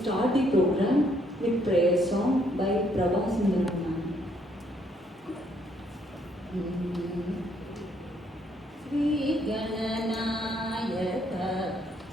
start the program with prayer song by Prabha Sundaram. Sri Gananayaka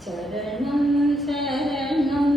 Sharanam Sharanam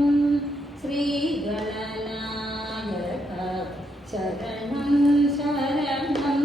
Sri Gananayaka Sharanam Sharanam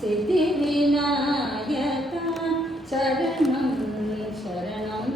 Siddhi Vinayaka Sharanam Sharanam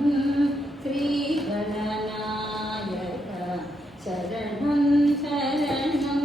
Sri Gananayaka Sharanam Sharanam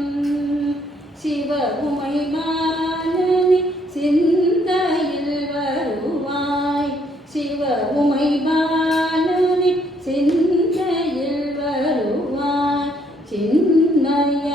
Shiva Umaymanani சிந்தையில் வருவாய் சிவ உமைபாலனி சிந்தையில் வருவாய் சின்மயானந்த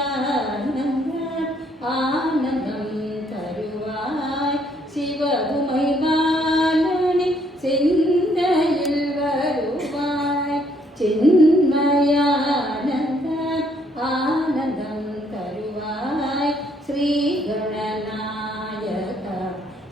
ஆனந்தம் தருவாய் சிவ உமைபாலனி சிந்தையில் வருவாய் சின்மயானந்த ஆனந்தம் தருவாய் ஸ்ரீ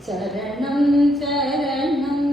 சரணம் சரணம்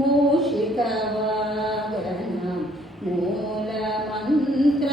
மூஷிகவாகனம் மூலமந்திர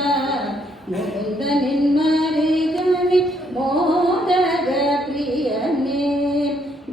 முகுந்தனின் மருகனி மோதக பிரியனே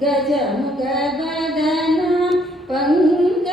கஜமுகவதனம் பங்கஜநயனம்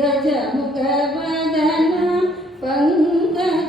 கஜமுகவதனம் பங்கஜநயனம்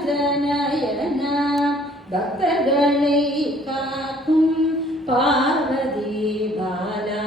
பக்தர்களை காக்கும் பார்வதி பாலா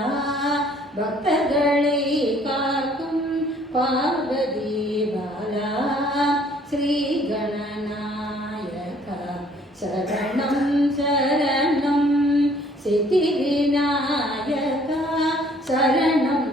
பக்தர்களை காக்கும் பார்வதி பாலா ஸ்ரீ கணநாயகா சரணம் சரணம் சித்தி விநாயகா சரணம்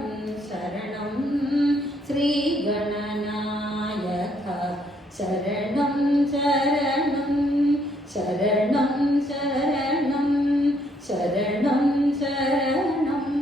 சரணம் ஸ்ரீ கணநாயகா சரணம் சரணம் சரணம் சரணம் சரணம் சரணம்.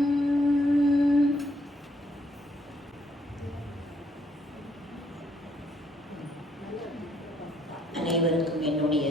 அனைவருக்கும் என்னுடைய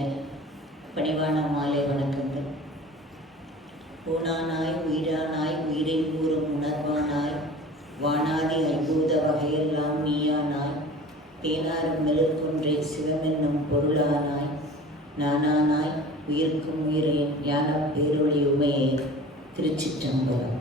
பணிவான மாலை வணக்கங்கள். ஊனானாய் உயிரானாய் உயிரில் கூறும் உணர்வானாய் வானாதி ஐம்பூத வகையெல்லாம் நீயானாய் தேனாரும் மெழுற்கொன்றே சிவமென்னும் பொருளானாய் நானானாய் உயிர்க்கும் உயிரேன் ஞான பேரொளி உமையே. திருச்சிற்றம்பலம்.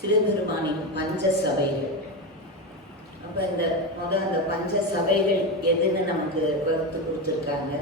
சிவபெருமானின் பஞ்ச சபைகள். அப்போ அந்த பஞ்ச சபைகள் எதுன்னு நமக்கு வகுத்து கொடுத்துருக்காங்க.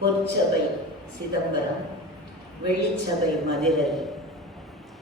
பொற்சபை சிதம்பரம், வெள்ளிச்சபை மதுரை,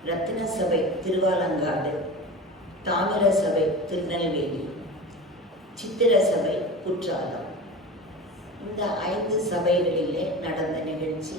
ரத்தின சபை திருவாலங்காடு, தாமிர சபை திருநெல்வேலி, சித்திர சபை குற்றாலம். இந்த 5 சபைகளிலே நடந்த நிகழ்ச்சி,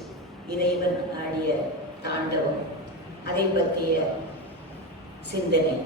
இறைவன் ஆடிய தாண்டவம், அதை பற்றிய சிந்தனை.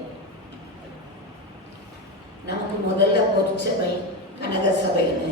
நமக்கு முதல்ல பொற்சபை கனக சபைன்னு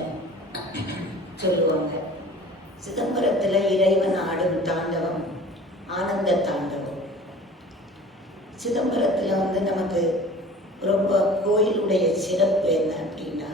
சொல்லுவாங்க. சிதம்பரத்தில் இறைவன் ஆடும் தாண்டவம் ஆனந்த தாண்டவம். சிதம்பரத்தில் நமக்கு ரொம்ப கோயிலுடைய சிறப்பு என்ன அப்படின்னா,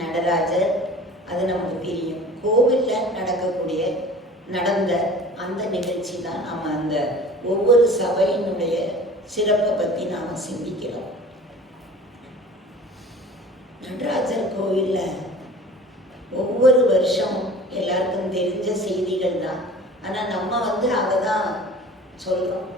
நடராஜர், அது நமக்கு தெரியும். கோவிலில் நடந்த அந்த நிகழ்ச்சி தான் நம்ம அந்த ஒவ்வொரு சபையினுடைய சிறப்பை பற்றி நாம் சிந்திக்கிறோம். நடராஜர் கோவிலில் ஒவ்வொரு வருஷமும் எல்லாருக்கும் தெரிஞ்ச செய்திகள் தான், ஆனால் நம்ம அதை தான் சொல்கிறோம்.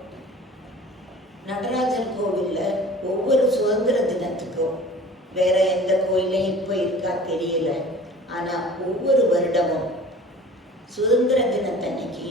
நடராஜர் கோவிலில் ஒவ்வொரு சுதந்திர தினத்துக்கும், வேற எந்த கோயிலையும் இப்போ இருக்கா தெரியல, ஆனால் ஒவ்வொரு வருடமும் சுதந்திர தினத்தன்னைக்கு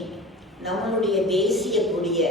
நம்மளுடைய தேசிய கொடியை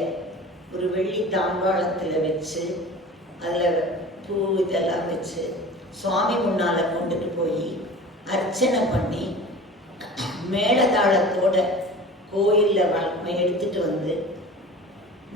ஒரு வெள்ளி தாம்பாளத்தில் வச்சு அதில் பூ இதெல்லாம் வச்சு சுவாமி முன்னால் கொண்டுட்டு போய் அர்ச்சனை பண்ணி மேளதாளத்தோட கோயிலில் எடுத்துட்டு வந்து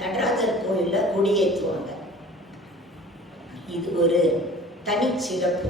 நடராஜர் கோயிலில் கொடியேற்றுவாங்க. இது ஒரு தனிச்சிறப்பு.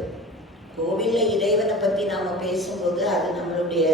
கோவிலில் இறைவனை பற்றி நாம் பேசும்போது அது நம்மளுடைய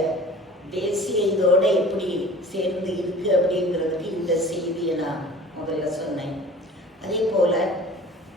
தேசிய இதோட எப்படி சேர்ந்து இருக்கு அப்படிங்கிறதுக்கு இந்த செய்தியை நான் முதல்ல சொன்னேன். அதே போல்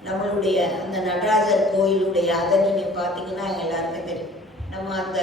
நம்மளுடைய அந்த நடராஜர் கோயிலுடைய அதை நீங்கள் பார்த்தீங்கன்னா எல்லாருமே தெரியும். நம்ம அந்த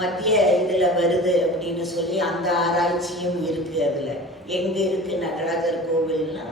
மத்திய இதில் வருது அப்படின்னு சொல்லி அந்த ஆராய்ச்சியும் இருக்குது. அதில் எங்கே இருக்குது நடராஜர் கோவில்னா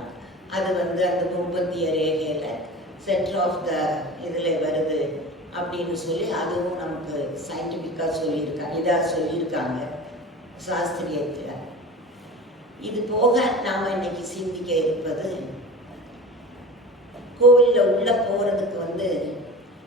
அது வந்து அந்த பூமத்திய ரேகையில் சென்டர் ஆஃப் த இதில் வருது அப்படின்னு சொல்லி அதுவும் நமக்கு சயின்டிஃபிக்காக சொல்லியிருக்காங்க, இதாக சொல்லியிருக்காங்க சாஸ்திரியத்தில். இது போக நாம் இன்னைக்கு சிந்திக்க இருப்பது, கோவிலில் உள்ளே போகிறதுக்கு வந்து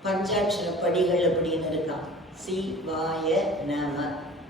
பஞ்சாட்சர படிகள் அப்படின்னு இருக்கான். சிவாய நம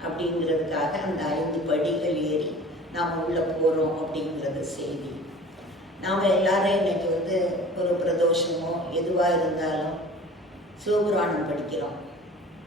அப்படிங்கிறதுக்காக அந்த 5 படிகள் ஏறி நாம் உள்ளே போகிறோம் அப்படிங்கிறது செய்தி. நாம் எல்லாரும் இன்னைக்கு வந்து ஒரு பிரதோஷமோ எதுவாக இருந்தாலும் சிவபுராணம் படிக்கிறோம்,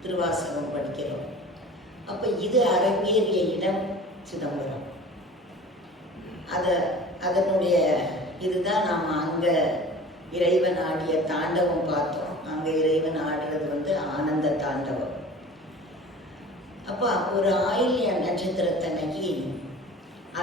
திருவாசகம் படிக்கிறோம். அப்போ இது அரங்கேறிய இடம் சிதம்பரம். அதனுடைய இதுதான் நாம் அங்கே இறைவன் ஆடிய தாண்டவம் பார்த்தோம். அங்கே இறைவன் ஆடுறது வந்து ஆனந்த தாண்டவம். அப்போ ஒரு ஆயில்ய நட்சத்திரத்தன்னைக்கு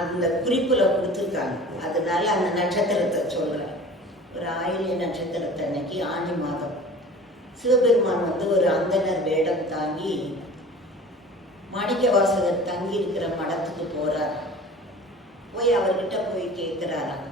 அந்த குறிப்பில் கொடுத்துருக்காங்க, அதனால அந்த நட்சத்திரத்தை சொல்கிறேன். ஒரு ஆயில்ய நட்சத்திரத்தன்னைக்கு ஆணி மாதம் சிவபெருமான் வந்து ஒரு அந்தனர் வேடம் தாங்கி மாணிக்கவாசகர் தங்கி இருக்கிற மடத்துக்கு போகிறார். போய் அவர்கிட்ட போய் கேட்குறாராம்,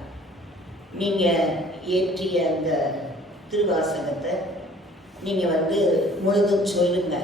நீங்கள் ஏற்றிய அந்த திருவாசகத்தை நீங்கள் வந்து முழுதும் சொல்லுங்க,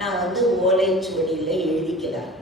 நான் வந்து ஓலைச்சுவடியில் எழுதிக்கலாம்.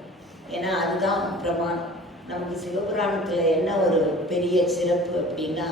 ஏன்னா அதுதான் பிரமாணம். நமக்கு சிவபுராணத்தில் என்ன ஒரு பெரிய சிறப்பு அப்படின்னா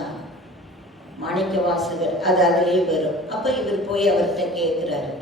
மாணிக்கவாசகர் அது அதிலே வரும். அப்போ இவர் போய் அவர்கிட்ட கேட்குறாரு.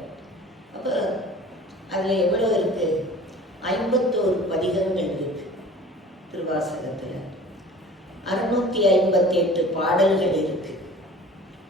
அப்போ அதில் எவ்வளோ இருக்குது? 51 பதிகங்கள் இருக்குது திருவாசகத்தில். 658 பாடல்கள் இருக்குது.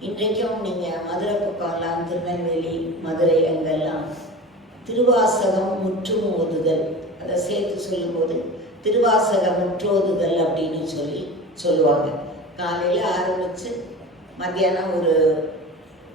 இன்றைக்கும் நீங்கள் மதுரை பக்கம்லாம், திருநெல்வேலி, மதுரை அங்கெல்லாம் திருவாசகம் முற்றும் ஓதுதல், அதை சேர்த்து சொல்லும்போது திருவாசகம் முற்றோதுதல் அப்படின்னு சொல்லுவாங்க. காலையில் ஆரம்பித்து மத்தியானம் ஒரு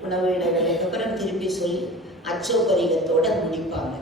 உணவு இடைவேளைக்கு அப்புறம் திருப்பி சொல்லி அச்சோபரிகத்தோடு முடிப்பாங்க.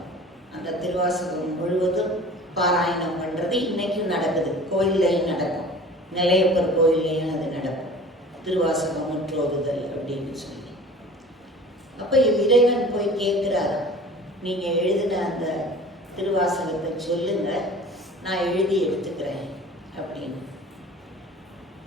அந்த திருவாசகம் முழுவதும் பாராயணம் பண்ணுறது இன்றைக்கும் நடக்குது. கோயில்லையும் நடக்கும், நிலையப்பர் கோயில்லையும் அது நடக்கும், திருவாசகம் முற்றோதுதல் அப்படின்னு சொல்லி. அப்போ இறைவன் போய் கேட்குறாரு, நீங்கள் எழுதின அந்த திருவாசகத்தை சொல்லுங்க, நான் எழுதி எடுத்துக்கிறேன் அப்படின்னு.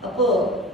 அப்போது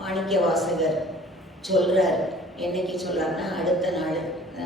மாணிக்கவாசகர் சொல்கிறார். என்னைக்கு சொல்கிறாருன்னா அடுத்த நாள்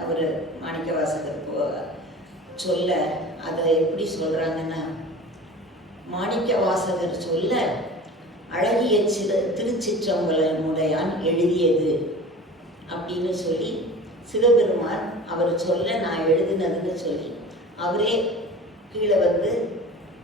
அவர் மாணிக்கவாசகர் சொல்ல, அதை எப்படி சொல்கிறாங்கன்னா, மாணிக்கவாசகர் சொல்ல அழகிய திருச்சிற்றம்பலமுடையான் எழுதியது அப்படின்னு சொல்லி சிவபெருமான் அவர் சொல்ல நான் எழுதினதுன்னு சொல்லி அவரே கீழே வந்து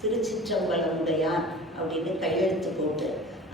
திருச்சிற்றம்பலமுடையான் அப்படின்னு கையெழுத்து போட்டு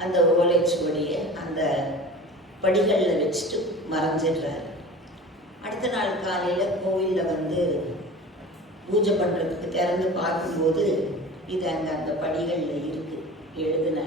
அந்த ஓலைச்சுவடியை அந்த படிகளில் வச்சுட்டு மறைஞ்சிடுறாரு. அடுத்த நாள் காலையில் கோவிலில் வந்து பூஜை பண்ணுறதுக்கு திறந்து பார்க்கும்போது இது அந்த படிகளில் இருக்குது, எழுதின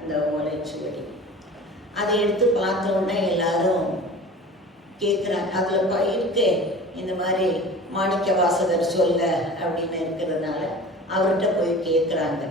அந்த ஓலைச்சுவடி. அதை எடுத்து பார்த்தோன்னே எல்லாரும் கேட்குறாங்க, அதில் இருக்கேன் இந்த மாதிரி மாணிக்கவாசகர் சொல்ல அப்படின்னு இருக்கிறதுனால அவர்கிட்ட போய் கேட்குறாங்க,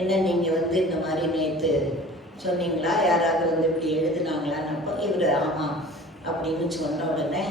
என்ன நீங்கள் வந்து இந்த மாதிரி நேற்று சொன்னீங்களா, யாராவது வந்து இப்படி எழுதுனாங்களான்னு. அப்போ இவர் ஆமாம் அப்படின்னு சொன்ன உடனே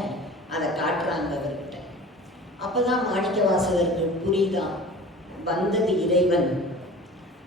அதை காட்டுறாங்க அவர்கிட்ட. அப்போ தான் மாணிக்கவாசகருக்கு புரியுதான், வந்தது இறைவன்,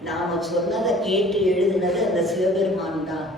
நாம் சொன்னதை கேட்டு எழுதினது அந்த சிவபெருமான் தான்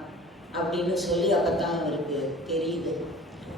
அப்படின்னு சொல்லி அப்போ தான் அவருக்கு தெரியுது.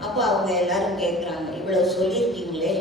அப்போ அவங்க எல்லாரும் கேட்குறாங்க, இவ்வளோ சொல்லியிருக்கீங்களே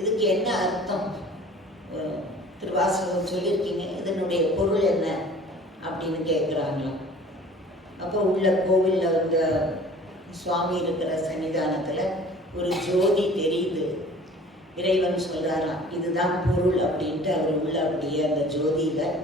இதுக்கு என்ன அர்த்தம், திருவாசகம் சொல்லியிருக்கீங்க, இதனுடைய பொருள் என்ன அப்படின்னு கேட்குறாங்களாம். அப்போ உள்ள கோவிலில் இந்த சுவாமி இருக்கிற சன்னிதானத்தில் ஒரு ஜோதி தெரியுது. இறைவன் சொல்கிறாராம் இதுதான் பொருள் அப்படின்ட்டு அவர் உள்ள அப்படியே அந்த ஜோதியில்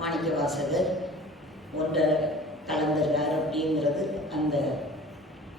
மாணிக்கவாசகர் ஒன்றை கலந்துடுறார் அப்படிங்கிறது அந்த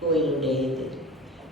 கோயிலுடைய இது.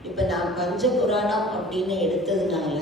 இப்போ நான் பஞ்சபுராணம் அப்படின்னு எடுத்ததுனால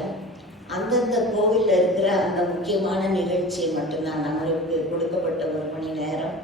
அந்தந்த கோவிலில் இருக்கிற அந்த முக்கியமான நிகழ்ச்சியை மட்டும்தான் நம்மளுக்கு கொடுக்கப்பட்ட 1 மணி நேரம்.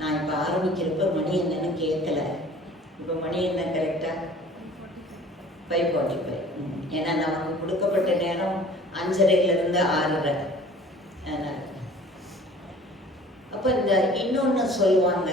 நான் இப்போ ஆரம்பிக்கிறப்ப மணி என்னன்னு கேட்கல. இப்போ மணி என்ன கரெக்டாக 5:45. ஏன்னா நமக்கு கொடுக்கப்பட்ட நேரம் 5:30 6:30. அப்போ இந்த இன்னொன்று சொல்லுவாங்க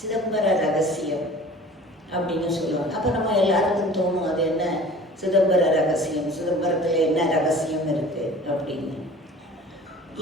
சிதம்பர ரகசியம் அப்படின்னு சொல்லுவாங்க. அப்போ நம்ம எல்லாருக்கும் தோணும் அது என்ன சிதம்பர ரகசியம், சிதம்பரத்தில் என்ன ரகசியம் இருக்கு அப்படின்னு.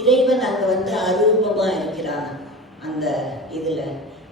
இறைவன் அங்கே வந்து அரூபமாக இருக்கிறான் அந்த இதில்.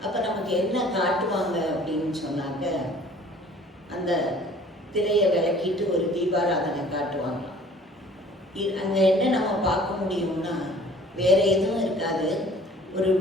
அப்போ நமக்கு என்ன காட்டுவாங்க அப்படின்னு சொன்னாங்க, அந்த திரையை விளக்கிட்டு ஒரு தீபாராதனை காட்டுவாங்க. அங்கே என்ன நம்ம பார்க்க முடியும்னா வேற எதுவும் இருக்காது. ஒரு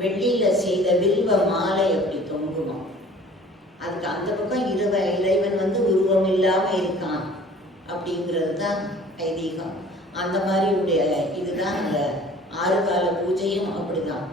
வெள்ளியில் செய்த வில்வ மாலை அப்படி தொங்குமா. அதுக்கு அந்த பக்கம் இறைவன் வந்து உருவம் இல்லாமல் இருக்கான் அப்படிங்கிறது தான் ஐதீகம். அந்த மாதிரி உடைய இதுதான் அந்த 6 கால பூஜையும் அப்படிதான்.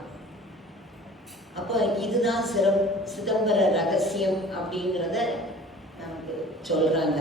அப்போ இதுதான் சிதம்பர ரகசியம் அப்படிங்கிறத நமக்கு சொல்றாங்க.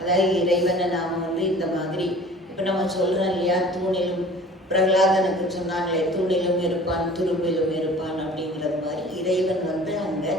அதாவது இறைவனை நாம் வந்து இந்த மாதிரி இப்போ நம்ம சொல்றோம் இல்லையா, தூணிலும் பிரகலாதனுக்கு சொன்னாங்களே தூணிலும் இருப்பான் துரும்பிலும் இருப்பான் அப்படிங்கிறது மாதிரி இறைவன் வந்து அங்கே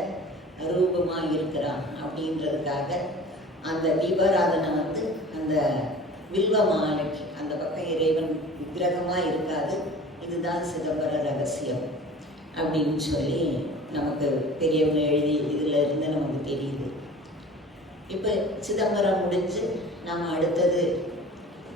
ரூபமாக இருக்கிறான் அப்படின்றதுக்காக அந்த தீபாராதனை வந்து அந்த வில்வ மாலைக்கு அந்த பக்கம் இறைவன் விக்கிரகமாக இருக்காது. இதுதான் சிதம்பர ரகசியம் அப்படின்னு சொல்லி நமக்கு பெரியவங்க எழுதி இதில் இருந்து நமக்கு தெரியுது. இப்போ சிதம்பரம் முடிஞ்சு நாம் அடுத்தது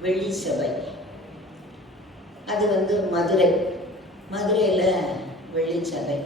வெள்ளி சபை. அது வந்து மதுரையில் வெள்ளி சபை.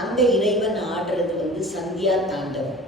அங்கே இறைவன் ஆடுறது வந்து சந்தியா தாண்டவம்.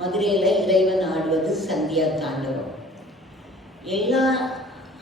மதுரையில் இறைவன் ஆடுவது சந்தியா தாண்டவம். எல்லா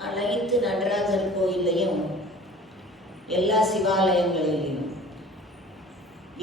அனைத்து நடராஜர் கோயிலையும் எல்லா சிவாலயங்களிலையும்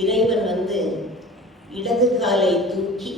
இறைவன் வந்து இடது காலை தூக்கி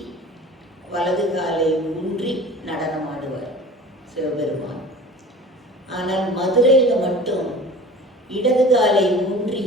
வலது காலை ஊன்றி நடனமாடுவார் சிவபெருமான். ஆனால் மதுரையில் மட்டும் இடது காலை ஊன்றி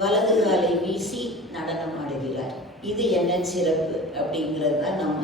வலது காலை வீசி நடனம் ஆடுகிறார். இது என்ன சிறப்பு அப்படிங்கிறது தான் நம்ம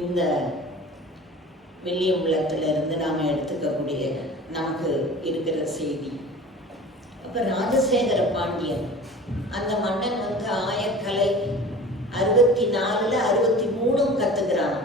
இந்த வெள்ளியம்பலத்திலிருந்து நாம் எடுத்துக்கக்கூடிய நமக்கு இருக்கிற செய்தி. அப்போ ராஜசேகர பாண்டியன் அந்த மன்னன் வந்து ஆயக்கலை 64ல் 63 கற்றுக்கிறான்.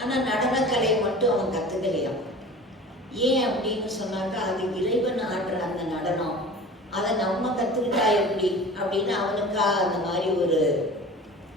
ஆனால் நடனக்கலை மட்டும் அவன் கற்றுக்கலையான். ஏன் அப்படின்னு சொன்னாக்கா, அது இறைவன் ஆடுற அந்த நடனம், அதை நம்ம கற்றுக்கிட்டா எப்படி அப்படின்னு அவனுக்கா அந்த மாதிரி ஒரு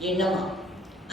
எண்ணமா.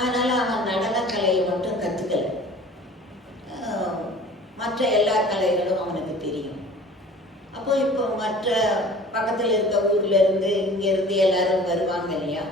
அதனால் அவன் நடனக்கலையை மட்டும் கற்றுக்கல. மற்ற எல்லா கலைகளும் அவனுக்கு தெரியும். அப்போ இப்போ மற்ற பக்கத்தில் இருக்க ஊர்ல இருந்து இங்கேருந்து எல்லாரும் வருவாங்க இல்லையா,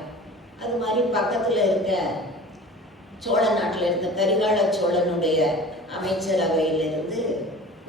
அது மாதிரி பக்கத்தில் இருக்க சோழ நாட்டில் இருந்த கரிகால சோழனுடைய அமைச்சரவையிலிருந்து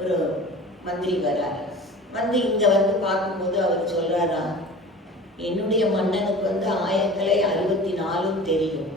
ஒரு மந்திரி வராரு. வந்து இங்கே வந்து பார்க்கும்போது அவர் சொல்கிறாரா, என்னுடைய மன்னனுக்கு வந்து ஆயக்கலை 64 தெரியும்,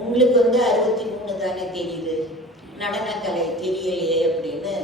உங்களுக்கு வந்து 63 தானே தெரியுது, நடனக்கலை தெரியலையே அப்படின்னு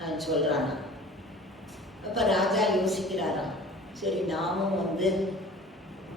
நான் சொல்கிறானா. அப்போ ராஜா யோசிக்கிறாராம், சரி நாமும் வந்து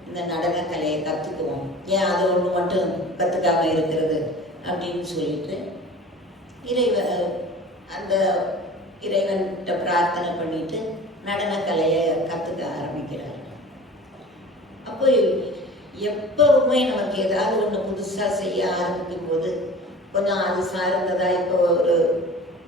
இந்த நடனக்கலையை கற்றுக்குவோம், ஏன் அது ஒன்று மட்டும் கற்றுக்காம இருக்கிறது அப்படின்னு சொல்லிட்டு அந்த இறைவன்கிட்ட பிரார்த்தனை பண்ணிட்டு நடனக்கலையை கற்றுக்க ஆரம்பிக்கிறார். அப்போ எப்பவுமே நமக்கு ஏதாவது ஒன்று புதுசாக செய்ய ஆரம்பிக்கும் போது கொஞ்சம் அது சார்ந்ததா, இப்போ ஒரு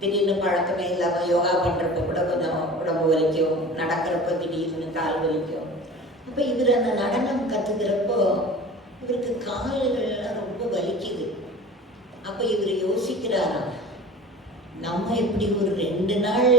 திடீர்னு பழக்கமே இல்லாமல் யோகா பண்ணுறப்ப கூட கொஞ்சம் உடம்பு வலிக்கும், நடக்கிறப்ப திடீர்னு கால் வலிக்கும். அப்போ இவர் அந்த நடனம் கற்றுக்கிறப்போ இவருக்கு கால்கள்லாம் ரொம்ப வலிக்குது. அப்போ இவர் யோசிக்கிறாராம், நம்ம இப்படி ஒரு 2 நாள்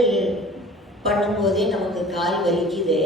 பண்ணும்போதே நமக்கு கால் வலிக்குதே,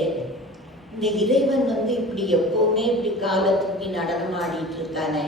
இந்த இறைவன் வந்து இப்படி எப்பவுமே இப்படி காலை தூக்கி நடனம் ஆடிட்டு இருக்கானே,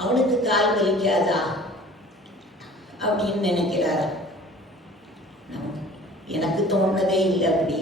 அவனுக்கு கால் வலிக்காதா அப்படின்னு நினைக்கிறாரா. எனக்கு தோணுனதே இல்லை அப்படி,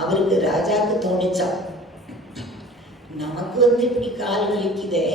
அவருக்கு ராஜாவுக்கு தோணிச்சான். நமக்கு வந்து இப்படி கால் வலிக்குதே,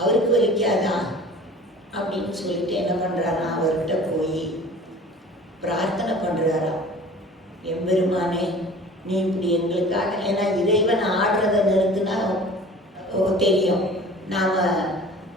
அவருக்கு வலிக்காதா அப்படின்னு சொல்லிட்டு என்ன பண்ணுறாரா, அவர்கிட்ட போய் பிரார்த்தனை பண்ணுறாரா, எம்பெருமானே நீ இப்படி எங்களுக்காக, ஏன்னா இறைவன் ஆடுறதை நிறுத்தினா தெரியும் நாம்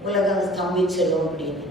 உலகம் ஸ்தம்பிச்சிடும் அப்படின்னு.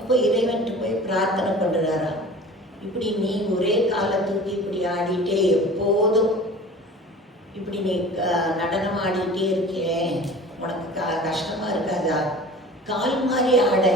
அப்போ இறைவன்ட்டு போய் பிரார்த்தனை பண்ணுறாரா, இப்படி நீ ஒரே காலை தூக்கி இப்படி ஆடிட்டே எப்போதும் இப்படி நீ நடனம் ஆடிட்டே இருக்கே, உனக்கு கஷ்டமா இருக்காதா, கால் மாதிரி ஆட,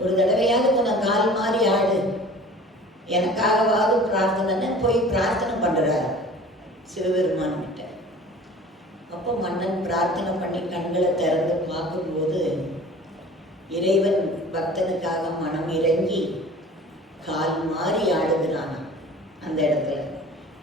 ஒரு தடவையாவது உனக்கு கால் மாதிரி ஆடு, எனக்காகவாவது பிரார்த்தனை போய் பிரார்த்தனை பண்ணுறாரு சிவபெருமான் கிட்ட. அப்போ மன்னன் பிரார்த்தனை பண்ணி கண்களை திறந்து பக்தனுக்காக மனம் இறங்கி கால் மாறி ஆடுகிறான் அந்த இடத்துல.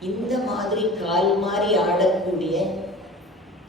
இந்த மாதிரி கால் மாறி ஆடக்கூடிய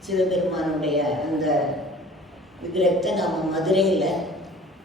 சிவபெருமானுடைய அந்த விக்கிரகத்தை நம்ம மதுரையில்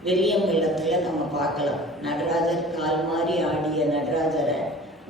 வெள்ளியம்பலத்தில் நம்ம பார்க்கலாம். நடராஜர் கால் மாறி ஆடிய நடராஜரை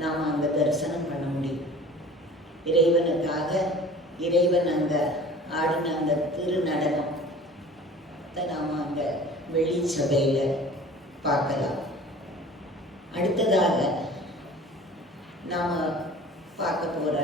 நாம் அங்கே தரிசனம் பண்ண முடியும். இறைவனுக்காக இறைவன் அங்கே ஆடின அந்த திருநடனத்தை நாம் அங்கே வெள்ளி சபையில் பார்க்கலாம். அடுத்ததாக நாம் பார்க்க போகிற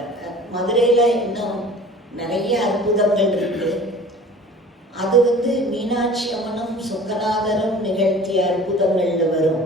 மதுரையில் இன்னும் நிறைய அற்புதங்கள் இருக்குது. அது மீனாட்சி அம்மனும் சொக்கநாதரும் நிகழ்த்திய அற்புதங்களில் வரும்.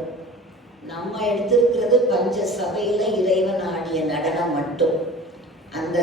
நம்ம எடுத்திருக்கிறது பஞ்ச சபையில் இறைவன் ஆடிய நடனம் மட்டும். அந்த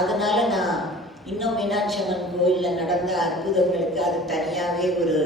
அதனால நான் இன்னும் மீனாட்சி அம்மன் கோயிலில் நடந்த அற்புதங்களுக்கு அது தனியாகவே ஒரு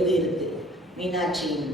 இது இருக்குது, மீனாட்சியின்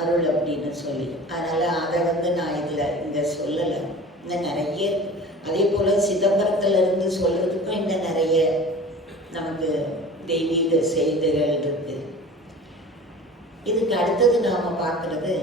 அருள் அப்படின்னு சொல்லி. அதனால் அதை நான் இங்கே சொல்லலை. இன்னும் நிறைய இருக்கு. அதே போல் சிதம்பரத்திலிருந்து சொல்கிறதுக்கும் இன்னும் நிறைய நமக்கு தெய்வீக செய்திகள் இருக்குது. இதுக்கு அடுத்தது நாம் பார்க்குறது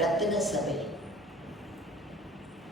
ரத்தின சபை.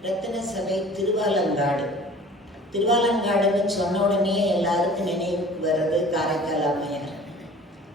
ரத்தின சபை திருவாலங்காடு. திருவாலங்காடுன்னு சொன்ன உடனே எல்லாருக்கும் நினைவுக்கு வர்றது காரைக்கால் அம்மையார்.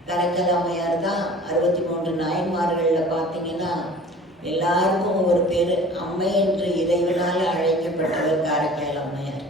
காரைக்கால் அம்மையார் தான் 63 நாயன்மார்களில் பார்த்தீங்கன்னா எல்லாருக்கும் ஒவ்வொரு பேர். அம்மை என்று இறைவனால் அழைக்கப்பட்டவர் காரைக்கால் அம்மையார்.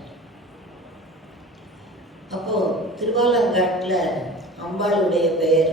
அப்போது திருவாலங்காட்டில் அம்பாளுடைய பெயர்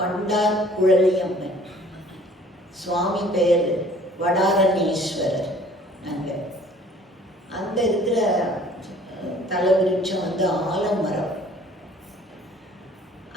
வண்டார் குழலியம்மன், சுவாமி பெயர் வடாரணேஸ்வரர். நாங்கள் அங்கே இருக்கிற தலைவிருட்சம் ஆலமரம்.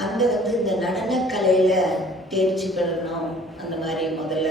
அங்கே இந்த நடனக்கலையில் தேர்ச்சி பெறணும். அந்த மாதிரி முதல்ல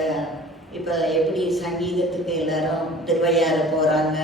இப்போ எப்படி சங்கீதத்துக்கு எல்லாரும் திருவையாறு போகிறாங்க,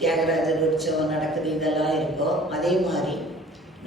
தியாகராஜர் உற்சவம் நடக்குது, இதெல்லாம் இருக்கோ அதே மாதிரி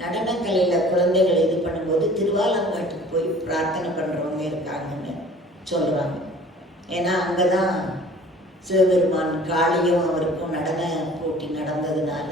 நடனக்கலையில் குழந்தைகள் இது பண்ணும்போது திருவாலங்காட்டுக்கு போய் பிரார்த்தனை பண்ணுறவங்க இருக்காங்கன்னு சொல்கிறாங்க. ஏன்னா அங்கே தான் சிவபெருமான் காளியும் அவருக்கும் நடன போட்டி நடந்ததுனால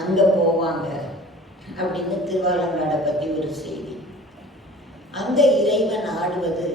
அங்கே போவாங்க அப்படின்னு திருவாலங்காடை பற்றி ஒரு செய்தி. அந்த இறைவன் ஆடுவது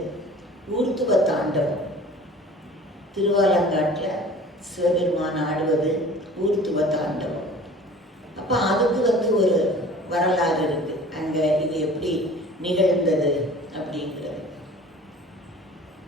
ஊர்த்துவ தாண்டவம். திருவாலங்காட்டில் சிவபெருமான் ஆடுவது ஊர்த்துவ தாண்டவம். அப்போ அதுக்கு ஒரு வரலாறு இருக்குது. அங்கே இது எப்படி நிகழ்ந்தது அப்படிங்கிறது.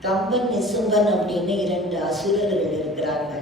கம்பன் நிசும்பன் அப்படின்னு 2 அசுரர்கள் இருக்கிறாங்க.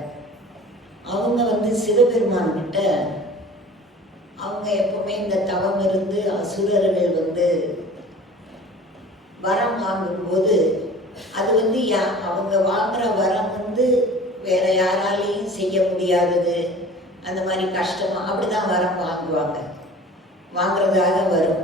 அவங்க சிவபெருமான் கிட்ட அவங்க எப்பவுமே இந்த தவம் இருந்து அசுரர்கள் வரம் வாங்கும்போது அது அவங்க வாங்குற வரம் வேற யாராலையும் செய்ய முடியாதது, அந்த மாதிரி கஷ்டமா அப்படிதான் வரம் வாங்குறதாக வரும்.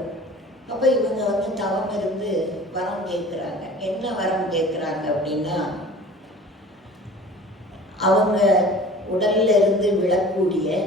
அப்போ இவங்க தவம் இருந்து வரம் கேட்குறாங்க. என்ன வரம் கேட்குறாங்க அப்படின்னா, அவங்க உடல்ல இருந்து விழக்கூடிய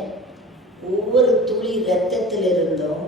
ஒவ்வொரு துளி இரத்தத்திலிருந்தும்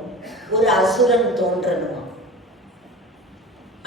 ஒரு அசுரன் தோன்றணுமா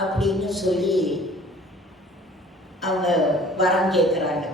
அப்படின்னு சொல்லி அவங்க வரம் கேட்குறாங்க.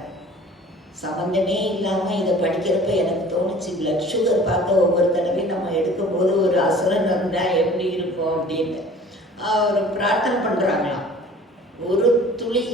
சம்பந்தமே இல்லாமல் இதை படிக்கிறப்ப எனக்கு தோணுச்சு, பிளட் சுகர் பார்க்க ஒவ்வொரு தடவையும் நம்ம எடுக்கும்போது ஒரு அசுரன் இருந்தால் எப்படி இருக்கும் அப்படின்னு ஒரு பிரார்த்தனை பண்ணுறாங்களாம். ஒரு துளி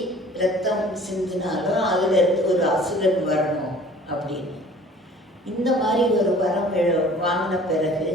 ரத்தம் சிந்தினாலும் அதில் இருந்து ஒரு அசுரன் வரணும் அப்படின்னு. இந்த மாதிரி ஒரு வரம் வாங்கின பிறகு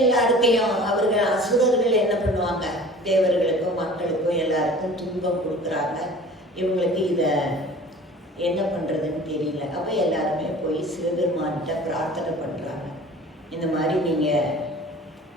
எல்லாருக்கையும் அவர்கள் அசுரர்கள் என்ன பண்ணுவாங்க, தேவர்களுக்கும் மக்களுக்கும் எல்லாருக்கும் துன்பம் கொடுக்குறாங்க. இவங்களுக்கு இதை என்ன பண்ணுறதுன்னு தெரியல. அப்போ எல்லாருமே போய் சிவபெருமான்கிட்ட பிரார்த்தனை பண்ணுறாங்க. இந்த மாதிரி நீங்கள்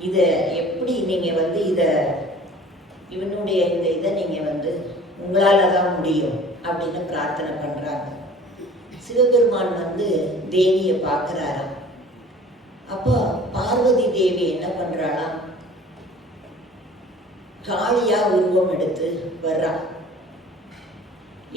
இதை எப்படி நீங்கள் இதை இவனுடைய இந்த இதை நீங்கள் உங்களால் தான் முடியும் அப்படின்னு பிரார்த்தனை பண்ணுறாங்க. சிவபெருமான் தேவியை பார்க்குறாராம். அப்போ பார்வதி தேவி என்ன பண்ணுறாளாம், காளியா உருவம் எடுத்து வர்றா.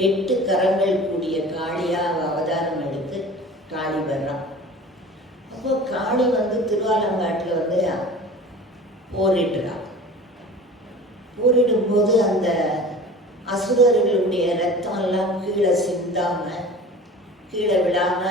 8 கரங்கள் கூடிய காளியா அவதாரம் எடுத்து காளி வர்றான். அப்போ காளி திருவாலங்காட்டில் போரிடுறான். போரிடும்போது அந்த அசுரர்களுடைய ரத்தம் எல்லாம் கீழே சிந்தாம கீழே விழாம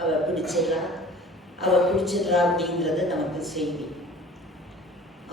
அவ பிடிச்சிடுறா அப்படிங்கிறது நமக்கு செய்தி.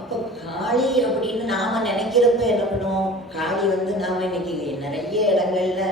அப்போ காளி அப்படின்னு நாம நினைக்கிறப்ப என்ன பண்ணுவோம், காளி வந்து நாம இன்னைக்கு நிறைய இடங்கள்ல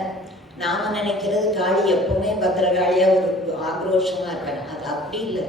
நாம நினைக்கிறது காளி எப்பவுமே பத்திரகாளியா ஒரு ஆக்ரோஷமா இருக்கணும். அது அப்படி இல்லை.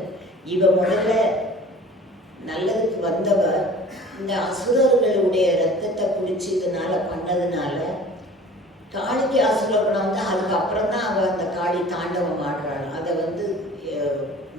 இவ முதல்ல நல்லதுக்கு வந்தவ இந்த அசுரர்களுடைய ரத்தத்தை குடிச்சதுனால பண்ணதுனால காளிக்கு அசுர குணம் வந்து அதுக்கப்புறம் தான் அவ அந்த காளி தாண்டவம் ஆடுறாள். அதை வந்து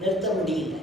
நிறுத்த முடியல.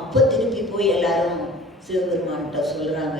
அப்போ திருப்பி போய் எல்லாரும் சிவபெருமான்கிட்ட சொல்றாங்க,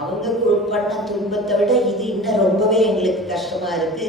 அவங்க பண்ண துன்பத்தை விட இது இன்னும் ரொம்பவே எங்களுக்கு கஷ்டமா இருக்கு,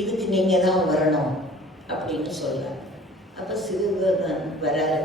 இதுக்கு நீங்க தான் வரணும் அப்படின்னு சொல்றாங்க. அப்ப சிவபெருமான் வராரு.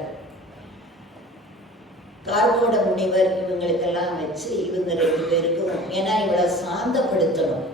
கார்கோட முனிவர் இவங்களுக்கெல்லாம் வச்சு இவங்க 2 பேருக்கும், ஏன்னா இவளை சாந்தப்படுத்தணும்.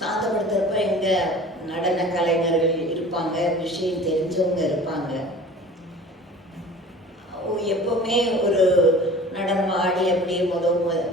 சாந்தப்படுத்துறப்ப எங்க நடன கலைஞர்கள் இருப்பாங்க, விஷயம் தெரிஞ்சவங்க இருப்பாங்க. எப்பவுமே ஒரு நடனம் ஆடி அப்படியே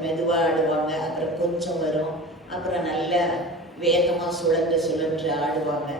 மெதுவாக ஆடுவாங்க, அப்புறம் கொஞ்சம் வரும், அப்புறம் நல்ல வேகமாக சுழன்று ஆடுவாங்க.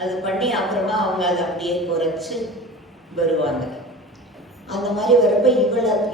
அது பண்ணி அப்புறமா அவங்க அதை அப்படியே குறைச்சி வருவாங்க. அந்த மாதிரி வரப்ப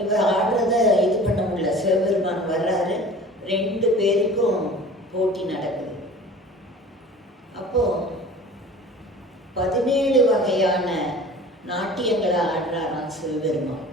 இவ ஆடுறத இது பண்ண முடியல. சிவபெருமான் வர்றாரு, 2 பேருக்கும் போட்டி நடக்குது. அப்போ 17 வகையான நாட்டியங்களை ஆடுறாராம் சிவபெருமான்.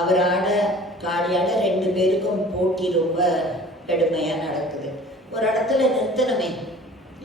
அவர் ஆட காளியாட 2 பேருக்கும் போட்டி ரொம்ப கடுமையா நடக்குது. ஒரு இடத்துல நிறுத்தணுமே,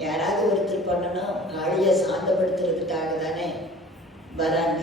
யாராவது ஒருத்தர் பண்ணணும், காளியை சாந்தப்படுத்துறதுக்காக தானே வராங்க.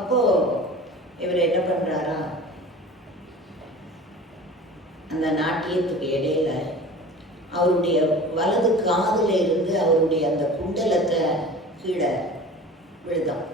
அப்போ இவர் என்ன பண்றாரா, அந்த நாட்டியத்துக்கு இடையில அவருடைய வலது காதுல இருந்து அவருடைய அந்த குண்டலத்தை கீழே விழுதான்.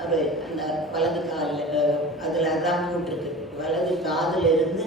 அவர் அந்த வலது காலில் அதில் அதான் போட்டிருக்கு, வலது காதில் இருந்து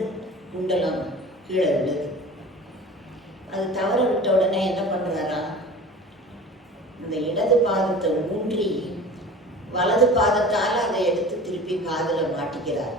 குண்டலம் கீழே விழுது. அது தவற விட்ட உடனே என்ன பண்ணுறாரா, இந்த இடது பாதத்தை ஊன்றி வலது பாதத்தால் அதை எடுத்து திருப்பி காதில் மாட்டிக்கிறார்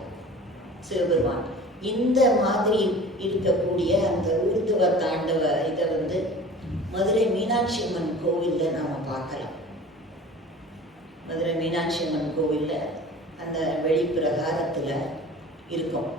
சிவபெருமான். இந்த மாதிரி இருக்கக்கூடிய அந்த ஊர்துவ தாண்டவ இதை வந்து மதுரை மீனாட்சி அம்மன் கோவிலில் நாம் பார்க்கலாம். மதுரை மீனாட்சி அம்மன் கோவிலில் அந்த வெளிப்பிரகாரத்தில் இருக்கும்.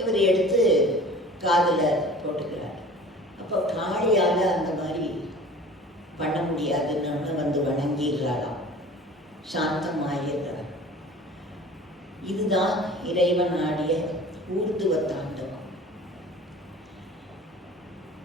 இவர் எடுத்து காதில் போட்டுக்கிறார். அப்போ காளியால் அந்த மாதிரி பண்ண முடியாதுன்னு வந்து வணங்கிடுறாளாம், சாந்தமாயிடுறாள். இதுதான் இறைவன் ஆடிய ஊர்துவ தாண்டவம்.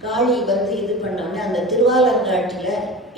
காளி வந்து இது பண்ணோன்னே அந்த திருவாலங்காட்டில்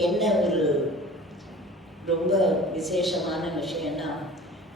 என்ன ஒரு ரொம்ப விசேஷமான விஷயம்னா,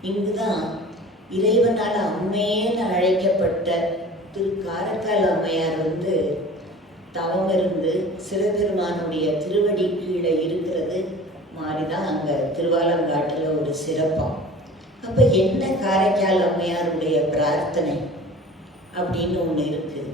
இங்குதான் இறைவனால் அம்மையேன்னு அழைக்கப்பட்ட திரு காரைக்கால் அம்மையார் வந்து தவம் இருந்து சிவபெருமானுடைய திருவடி கீழே இருக்கிறது மாதிரிதான் அங்கே திருவாலங்காட்டில் ஒரு சிறப்பாம். அப்போ என்ன காரைக்கால் அம்மையாருடைய பிரார்த்தனை அப்படின்னு ஒன்று இருக்குது.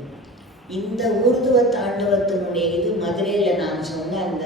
இந்த ஊர்துவ தாண்டவத்தினுடைய இது மதுரையில் நான் சொன்ன அந்த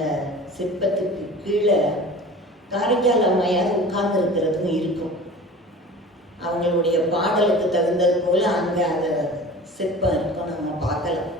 சிற்பத்துக்கு கீழே காரைக்கால் அம்மையார் உட்கார்ந்து இருக்கிறதும் இருக்கும். அவங்களுடைய பாடலுக்கு தகுந்தது போல அங்கே அந்த சிற்பம் இருக்கும், நம்ம பார்க்கலாம்.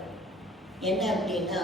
என்ன அப்படின்னா,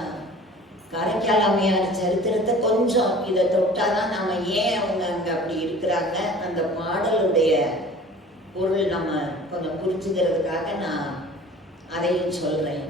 காரைக்கால் அம்மையார் சரித்திரத்தை கொஞ்சம் இதை தொட்டாதான் நம்ம ஏன் அவங்க அங்கே அப்படி இருக்கிறாங்க, அந்த பாடலுடைய பொருள் நம்ம கொஞ்சம் புரிஞ்சுக்கிறதுக்காக நான் அதையும் சொல்கிறேன்.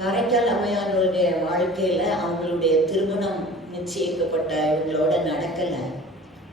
காரைக்கால் அம்மையாருடைய வாழ்க்கையில் அவங்களுடைய திருமணம் நிச்சயிக்கப்பட்ட இவங்களோட நடக்கலை.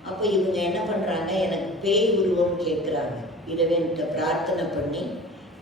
அப்போ இவங்க என்ன பண்ணுறாங்க, எனக்கு பேய் உருவம் கேட்குறாங்க. இறைவன்கிட்ட பிரார்த்தனை பண்ணி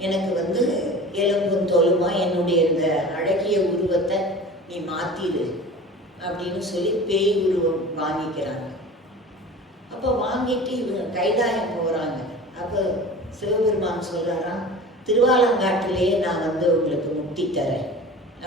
எனக்கு வந்து எலும்பும் தோலுமா என்னுடைய இந்த அழகிய உருவத்தை நீ மாற்றிடு அப்படின்னு சொல்லி பேய் உருவம் வாங்கிக்கிறாங்க. அப்போ வாங்கிட்டு இவங்க கைலாயம் போகிறாங்க. அப்போ சிவபெருமான் சொல்கிறாராம், திருவாலங்காட்டிலேயே நான் வந்து உங்களுக்கு முக்தி தரேன்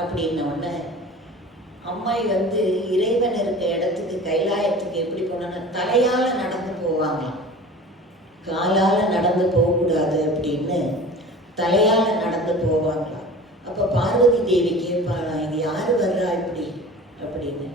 அப்படின்னோடனே அம்மாய் வந்து இறைவன் இருக்க இடத்துக்கு கைலாயத்துக்கு எப்படி போனோன்னா தலையால் நடந்து போவாங்களாம், காலால் நடந்து போகக்கூடாது அப்படின்னு தலையால் நடந்து போவாங்களாம். அப்போ பார்வதி தேவி கேட்பாளாம், இது யார் வர்றா இப்படி அப்படின்னு.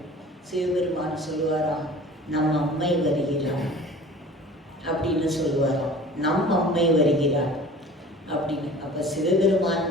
சிவபெருமான் சொல்லுவாராம், நம் அம்மை வருகிறாள் அப்படின்னு சொல்லுவாராம், நம் அம்மை வருகிறாள் அப்படின்னு. அப்போ சிவபெருமான்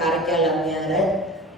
காரைக்கால் அம்மையாரை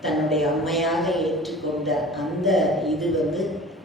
தன்னுடைய அம்மையாக ஏற்றுக்கொண்ட அந்த இது வந்து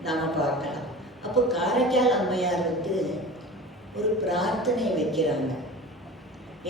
நாம் பார்க்கலாம். அப்போ காரைக்கால் அம்மையார் வந்து ஒரு பிரார்த்தனை வைக்கிறாங்க.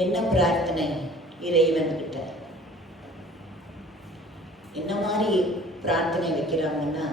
என்ன பிரார்த்தனை? இறைவன்கிட்ட என்ன மாதிரி பிரார்த்தனை வைக்கிறாங்கன்னா,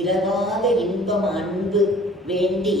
இரவாத இன்பம் அன்பு வேண்டி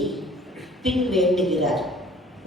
பின் வேண்டுகிறார்.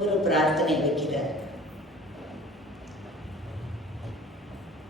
ஒரு பிரார்த்தனை வைக்கிறார்.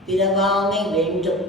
பிறவாமை வேண்டும்,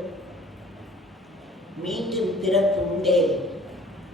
மீண்டும் பிறப்புண்டே,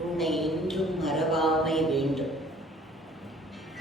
உன்னை என்றும் மறவாமை வேண்டும்.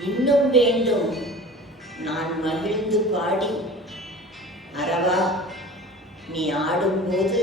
இன்னும் வேண்டும், நான் மகிழ்ந்து பாடி அறவா நீ ஆடும்போது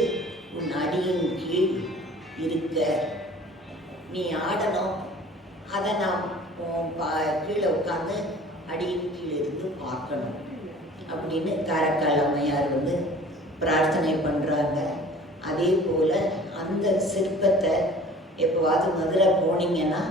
உன் அடியின் கீழ் இருக்க. நீ ஆடணும், அதை நான் கீழே உட்காந்து அடியின் கீழ் இருந்து பார்க்கணும் அப்படின்னு காரைக்கால் அம்மையார் வந்து பிரார்த்தனை பண்ணுறாங்க. அதே போல் அந்த சிற்பத்தை எப்போவாது மதுரை போனீங்கன்னா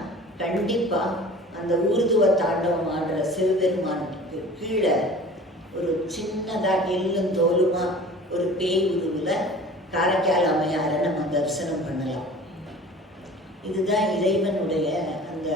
கண்டிப்பாக அந்த ஊர்துவ தாண்டவம் ஆடுற சிவபெருமானுக்கு கீழே ஒரு சின்னதாக எள்ளும் தோலுமா ஒரு பேய் உருவில் காரைக்கால் அம்மையாரை நம்ம தரிசனம் பண்ணலாம். இதுதான் இறைவனுடைய அந்த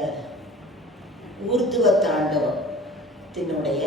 ஊர்துவ தாண்டவத்தினுடைய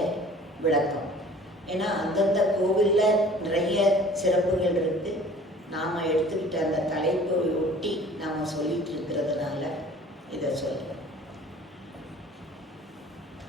விளக்கம். ஏன்னா அந்தந்த கோவிலில் நிறைய சிறப்புகள் இருக்கு. நாம் எடுத்துக்கிட்ட அந்த தலைப்பை ஒட்டி நாம் சொல்லிட்டு இருக்கிறதுனால இதை சொல்கிறோம்.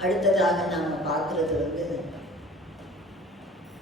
அடுத்ததாக நாம் பார்க்குறது வந்து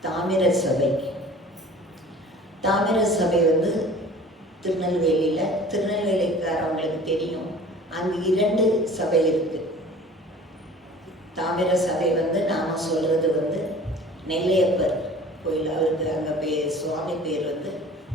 தாமிர சபை. தாமிர சபை வந்து திருநெல்வேலியில், திருநெல்வேலிக்காரவங்களுக்கு தெரியும், அங்கு 2 சபை இருக்கு. தாமிர சபை வந்து நாம் சொல்றது வந்து நெல்லையப்பர் கோயில். அவருக்கு அங்கே சுவாமி பேர் வந்து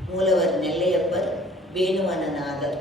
மூலவர் நெல்லையப்பர் வேணுவனநாதர்.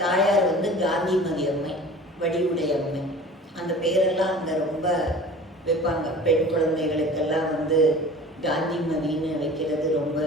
தாயார் வந்து காந்திமதி அம்மை, வடிவுடைய அம்மை. அந்த பேரெல்லாம் அங்கே ரொம்ப வைப்பாங்க. பெண் குழந்தைகளுக்கெல்லாம் வந்து காந்திமதின்னு வைக்கிறது ரொம்ப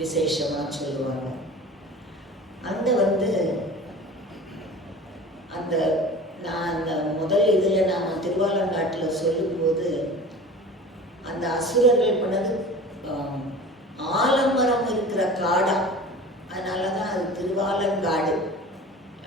விசேஷமாக சொல்லுவாங்க. அங்கே வந்து அந்த நான் அந்த முதல் இதில் நாம் திருவாலங்காட்டில் சொல்லும்போது அந்த அசுரர்கள் பண்ணது ஆலமரம் இருக்கிற காடா, அதனால தான் அது திருவாலங்காடு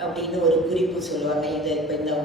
அப்படின்னு ஒரு குறிப்பு சொல்லுவாங்க. இதை இப்போ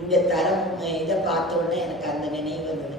இங்கே தரம் இதை பார்த்தோன்னே எனக்கு அந்த நினைவு வந்தது.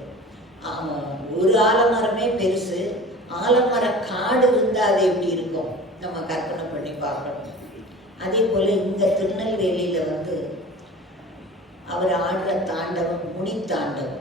ஆமாம், ஒரு ஆலமரமே பெருசு, ஆலமர காடு இருந்தால் அது எப்படி இருக்கும் நம்ம கற்பனை பண்ணி பார்க்கணும். அதே போல் இந்த திருநெல்வேலியில் வந்து அவர் ஆடுற தாண்டவம் முனி தாண்டவம்.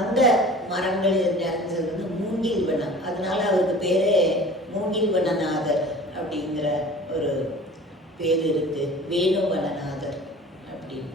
அந்த மரங்கள் நிறைஞ்சது வந்து மூங்கில் வனம். அதனால அவருக்கு பேரே மூங்கில் வனநாதர் அப்படிங்கிற ஒரு பேர் இருக்கு, வேணுவனநாதர் அப்படின்னு.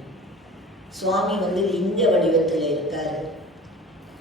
சுவாமி வந்து லிங்க வடிவத்தில் இருக்காரு.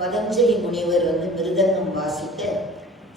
பதஞ்சலி முனிவர் வந்து மிருதங்கம் வாசிக்க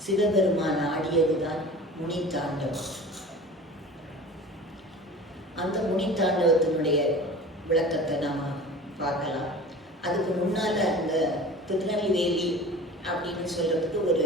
சிவபெருமான் ஆடியதுதான் முனி தாண்டவம். அந்த முனி தாண்டவத்தினுடைய விளக்கத்தை நாம் பார்க்கலாம். அதுக்கு முன்னால் அந்த திருநெல்வேலி அப்படின்னு சொல்கிறதுக்கு ஒரு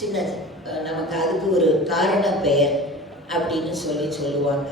சின்ன நமக்கு அதுக்கு ஒரு காரண பெயர் அப்படின்னு சொல்லுவாங்க.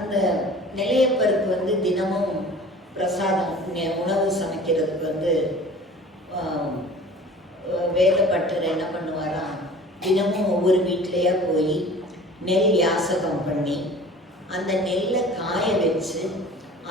அந்த நெல்லையப்பருக்கு வந்து தினமும் பிரசாதம் உணவு சமைக்கிறதுக்கு வந்து வேதப்பட்டர் என்ன பண்ணுவாராம், தினமும் ஒவ்வொரு வீட்டிலையா போய் நெல் யாசகம் பண்ணி அந்த நெல்லை காய வச்சு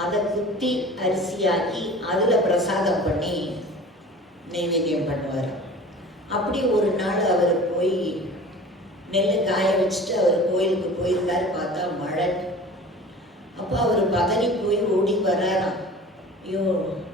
அதை குத்தி அரிசியாக்கி அதில் பிரசாதம் பண்ணி நைவேத்தியம் பண்ணுவார். அப்படி ஒரு நாள் அவர் போய் நெல்லை காய வச்சுட்டு அவர் கோயிலுக்கு போயிருக்காரு. பார்த்தா மழை. அப்போ அவர் பதறி போய் ஓடி வராராம். ஐயோ,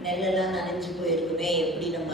நெல்லெல்லாம் நனைஞ்சு போயிருக்குமே, எப்படி நம்ம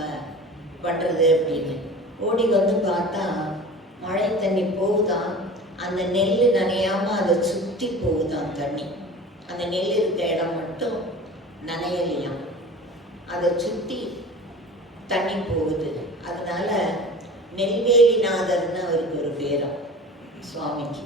பண்ணுறது அப்படின்னு ஓடி வந்து பார்த்தா மழை தண்ணி போகுதான். அந்த நெல் நனையாமல் அதை சுற்றி போகுதான் தண்ணி. அந்த நெல் இருக்க இடம் மட்டும் நனையலையாம், அதை சுற்றி தண்ணி போகுது. அதனால நெல்வேலிநாதர்னு அவருக்கு ஒரு பேரம் சுவாமிக்கு.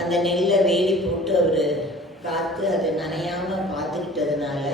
அந்த நெல்லை வேலி போட்டு அவர் காத்து அதை நனையாமல் பார்த்துக்கிட்டதுனால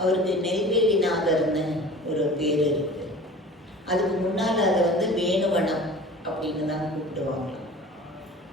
அவருக்கு நெல்வேலிநாதர்னு ஒரு பேர் இருக்கு. அதுக்கு முன்னால் அதை வந்து வேணுவனம் அப்படின்னு தான் கூப்பிடுவாங்களாம்.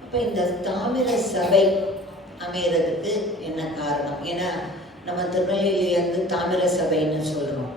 அப்போ இந்த தாமிர சபை அமைகிறதுக்கு என்ன காரணம்? ஏன்னா நம்ம திருநெல்வேலி வந்து தாமிர சபைன்னு சொல்கிறோம்.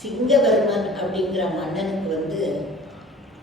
சிங்கவர்மன் அப்படிங்கிற மன்னனுக்கு வந்து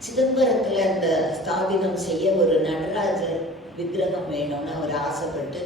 சிதம்பரத்தில் அந்த ஸ்தாபிதம் செய்ய ஒரு நடராஜர் விக்கிரகம் வேணும்னு அவர் ஆசைப்பட்டு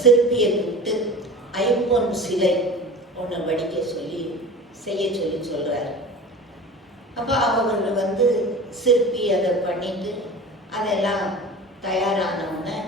சிற்பியை கூப்பிட்டு ஐம்பொன் சிலை ஒன்று வடிக்க சொல்லி செய்ய சொல்லி சொல்கிறார். அப்போ அவர் சிற்பி அதை பண்ணிட்டு அதெல்லாம் தயாரானவுடனே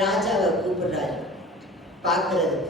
ராஜாவை கூப்பிடுறாரு பார்க்குறதுக்கு.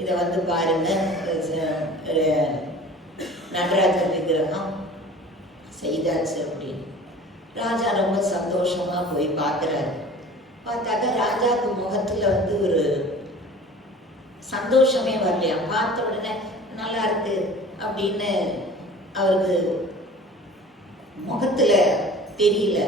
இதை பாருங்க, நடராஜர் விக்கிரகம் செய்தாச்சு அப்படின்னு. ராஜா ரொம்ப சந்தோஷமா போய் பார்க்குறாரு. பார்த்தாக்கா ராஜாவுக்கு முகத்துல ஒரு சந்தோஷமே வரலையா. பார்த்த உடனே நல்லா இருக்கு அப்படின்னு அவருக்கு முகத்துல தெரியல.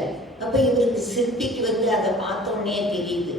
அப்ப இவருக்கு சிற்பிக்கு அதை பார்த்த உடனே தெரியுது.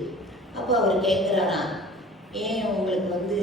அப்போ அவர் கேட்குறாரா, ஏன் உங்களுக்கு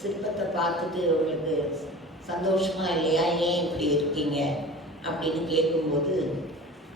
சிற்பத்தை பார்த்துட்டு உங்களுக்கு சந்தோஷமா இல்லையா, ஏன் இப்படி இருக்கீங்க அப்படின்னு கேட்கும்போது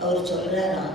அவர் சொல்றாராம்,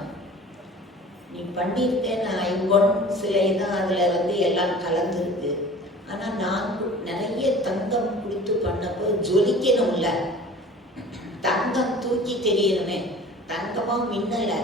நீ பண்ணியிருக்கேன் ஐம்பொன் சிலை தான், அதில் எல்லாம் கலந்துருக்கு. ஆனால் நான் நிறைய தங்கம் கொடுத்து பண்ணப்போ ஜொலிக்கணும்ல, தங்கம் தூக்கி தெரியணுமே, தங்கமாக மின்னலை.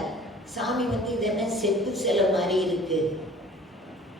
சாமி இது என்ன செப்பு சிலை மாதிரி இருக்கு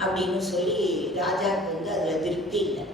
அப்படின்னு சொல்லி ராஜாவுக்கு அதில் திருப்தி இல்லை.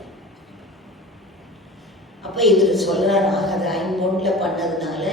அப்போ இவர் சொல்கிறாரா, அது ஐம்பொன்னில் பண்ணதுனால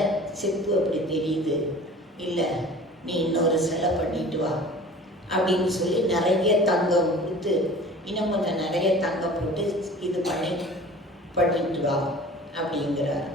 செப்பு அப்படி தெரியுது, இல்லை நீ இன்னொரு சிலை பண்ணிட்டு வா அப்படின்னு சொல்லி நிறைய தங்கம் கொடுத்து இன்னும் கொஞ்சம் நிறைய தங்கம் போட்டு இது பண்ணிட்டு வா அப்படிங்கிறார்.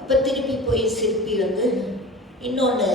அப்போ திருப்பி போய் சிற்பி இன்னொன்று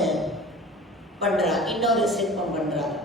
பண்ணுறார், இன்னொரு சிற்பம் பண்ணுறார்.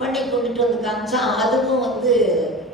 பண்ணி கொண்டுட்டு காமிச்சா அதுவும்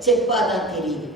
செப்பாக தான் தெரியுது.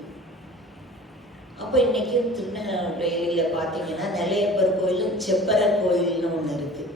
அப்போ இன்றைக்கும் திருநெல்வேலியில் பார்த்தீங்கன்னா நெல்லையப்பர் கோயிலும் செப்பரர் கோயில்னு ஒன்று இருக்குது.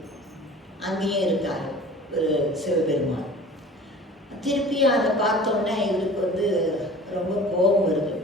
அங்கேயும் இருக்கார் ஒரு சிவபெருமான். திருப்பி அதை பார்த்தோன்னே இவருக்கு ரொம்ப கோபம் வருது.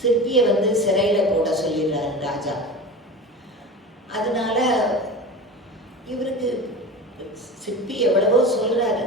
சிற்பியை சிறையில் போட சொல்லிடுறாரு ராஜா. அதனால இவருக்கு சிற்பி எவ்வளவோ சொல்கிறாரு,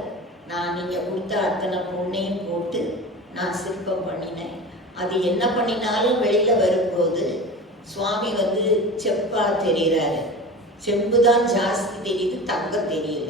நான் நீங்கள் கொடுத்த அத்தனை பொண்ணையும் போட்டு நான் சிற்பம் பண்ணினேன், அது என்ன பண்ணினாலும் வெளியில் வரும்போது சுவாமி செப்பா தெரிகிறாரு, செம்புதான் ஜாஸ்தி தெரியுது, தங்கம் தெரியல.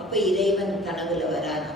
அப்போ இறைவன் கனவுல வரானா,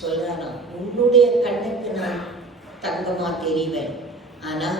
சொல்றானா, உன்னுடைய கண்ணுக்கு நான் தங்கமா தெரிவேன், ஆனா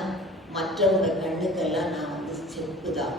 மற்றவங்க கண்ணுக்கெல்லாம் நான் செப்பு தான்,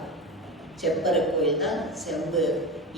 செப்பர கோயில் தான் செம்பு,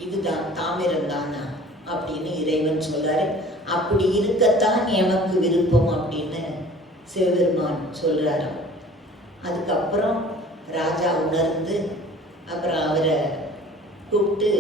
இதுதான் தாமிரம் தானா அப்படின்னு இறைவன் சொல்றாரு. அப்படி இருக்கத்தான் எமக்கு விருப்பம் அப்படின்னு சிவபெருமான் சொல்றாராம். அதுக்கப்புறம் ராஜா உணர்ந்து அப்புறம் அவரை கூப்பிட்டு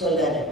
சொல்றாரு,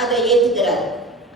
அதை ஏற்றுக்கிறார்.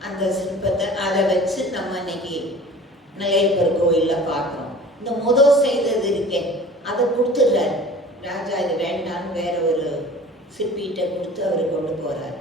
அந்த சிற்பத்தை அதை வச்சு நம்ம இன்னைக்கு நெல்லையப்பர் கோயிலில் பார்க்குறோம். இந்த செய்தது இருக்கேன் அதை கொடுத்துடுறாரு ராஜா. இது வேண்டான்னு வேற ஒரு சிற்பிகிட்ட கொடுத்து அவர் கொண்டு போறார்.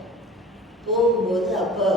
போகும்போது அப்போ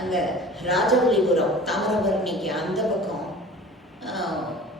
அங்கே ராஜவல்லிபுரம் தாமிரபரணிக்கு அந்த பக்கம்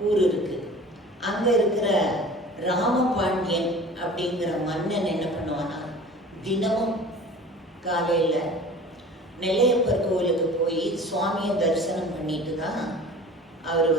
ஊர் இருக்கு. அங்கே இருக்கிற ராமபாண்டியன் அப்படிங்கிற மன்னன் என்ன பண்ணுவான்னா, தினமும் காலையில் நெல்லையப்பர் கோவிலுக்கு போய் சுவாமியை தரிசனம் பண்ணிட்டு தான் அவர்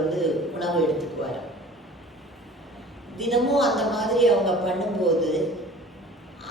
உணவு எடுத்துக்குவார். தினமும் அந்த மாதிரி அவங்க பண்ணும்போது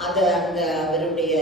அதை அவருடைய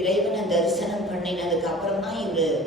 இறைவனை தரிசனம் பண்ணினதுக்கு அப்புறம் தான் இவர்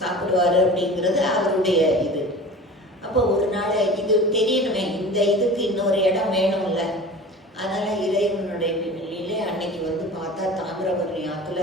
சாப்பிடுவார் அப்படிங்கிறது அவருடைய இது. அப்போ ஒரு நாள் இது தெரியணுமே, இந்த இதுக்கு இன்னொரு இடம் வேணும்ல, அதனால இறைவனுடைய நிலையிலே அன்னைக்கு பார்த்தா தாமிரபரணி ஆற்றுல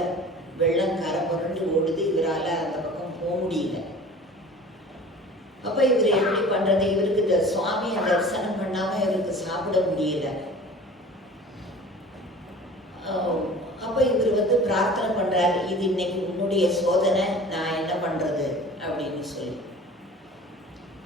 வெள்ளம் கரை புரண்டு ஓடுது. இவரால் அந்த பக்கம் போக முடியல. அப்போ இவர் எப்படி பண்றது, இவருக்கு இந்த சுவாமியை தரிசனம் பண்ணாம இவருக்கு சாப்பிட முடியல. அப்போ இவர் பிரார்த்தனை பண்றாரு, இது இன்னைக்கு உன்னுடைய சோதனை, நான் என்ன பண்றது அப்படின்னு சொல்லி.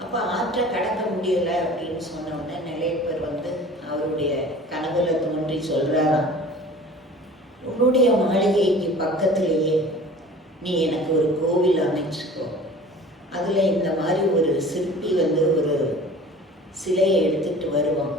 அப்போ ஆற்றை கடக்க முடியல அப்படின்னு சொன்ன உடனே நெல்லையப்பர் அவருடைய கனவுல தோன்றி சொல்றாராம், உன்னுடைய மாளிகைக்கு பக்கத்திலேயே நீ எனக்கு ஒரு கோவில் அமைச்சுக்கோ, அதில் இந்த மாதிரி ஒரு சிற்பி ஒரு சிலையை எடுத்துட்டு வருவான்,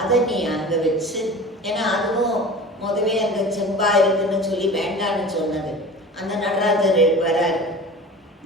அதை நீ அங்கே வச்சு, ஏன்னா அதுவும் முதவே அந்த செம்பா இருக்குன்னு சொல்லி வேண்டான்னு சொன்னது, அந்த நடராஜர் வராரு,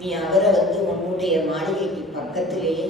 நீ அவரை உன்னுடைய மாளிகைக்கு பக்கத்திலேயே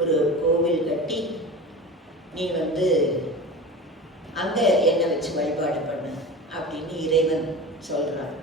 ஒரு கோவில் கட்டி நீ வந்து அங்கே என்னை வச்சு வழிபாடு பண்ணு அப்படின்னு இறைவன் சொல்கிறார்.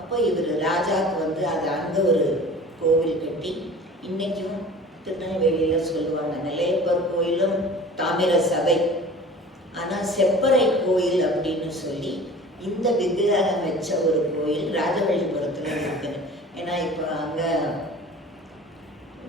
அப்போ இவர் ராஜாவுக்கு வந்து அது அங்கே ஒரு கோவில் கட்டி, இன்னைக்கும் திருநெல்வேலியில் சொல்லுவாங்க நெல்லையப்பர் கோயிலும் தாமிர சபை, ஆனால் செப்பறை கோயில் அப்படின்னு சொல்லி இந்த விக்கிரகம் வச்ச ஒரு கோயில் ராஜவள்ளிபுரத்தில் இருக்குது. ஏன்னா இப்போ அங்கே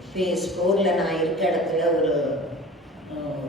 ஃபேஸ் 4ல் நான் இருக்க இடத்துல ஒரு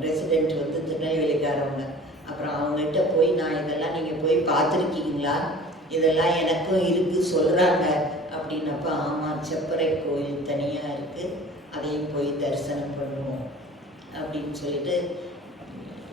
ரெசிடெண்ட் வந்து திருநெல்வேலிக்காரவங்க. அப்புறம் அவங்ககிட்ட போய் நான் இதெல்லாம் நீங்கள் போய் பார்த்துருக்கீங்களா, இதெல்லாம் எனக்கும் இருக்குது சொல்கிறாங்க அப்படின்னப்ப, ஆமாம் செப்பறை கோயில் தனியாக இருக்குது, அதையும் போய் தரிசனம் பண்ணுவோம் அப்படின்னு சொல்லிட்டு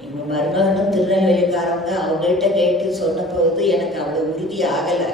எங்கள் மருமகனும் திருநெல்வேலிக்காரவங்க அவங்கள்ட்ட கேட்டு சொன்னபோது எனக்கு அவ்வளோ உறுதி ஆகலை.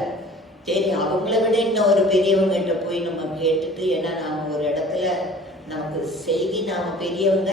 சரி அவங்கள விட இன்னும் ஒரு பெரியவங்ககிட்ட போய் நம்ம கேட்டுட்டு, ஏன்னா நாம் ஒரு இடத்துல நமக்கு செய்தி, நாம் பெரியவங்க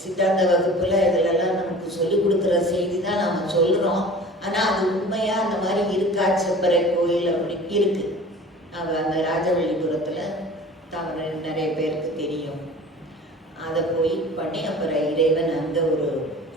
சித்தாந்த வகுப்பில் இதிலெல்லாம் நமக்கு சொல்லிக் கொடுக்குற செய்தி தான் நாம் சொல்கிறோம். ஆனால் அது உண்மையாக அந்த மாதிரி இருக்கா செப்பறை கோயில் அப்படி இருக்குது. அந்த ராஜவள்ளிபுரத்தில் நிறைய பேருக்கு தெரியும். அதை போய் பண்ணி அப்புறம் இறைவன் அங்கே ஒரு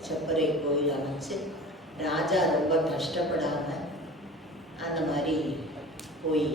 செப்பறை கோயில் அமைச்சு ராஜா ரொம்ப கஷ்டப்படாமல் அந்த மாதிரி போய்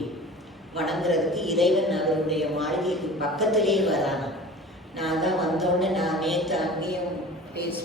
வணங்குறதுக்கு இறைவன் அவருடைய மாளிகைக்கு பக்கத்திலேயே வராங்க. நான் தான் வந்தோடனே நான் நேற்று அங்கேயும்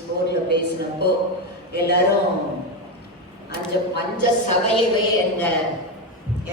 போரில் பேசினப்போ எல்லாரும் பஞ்ச சபையவே என்ன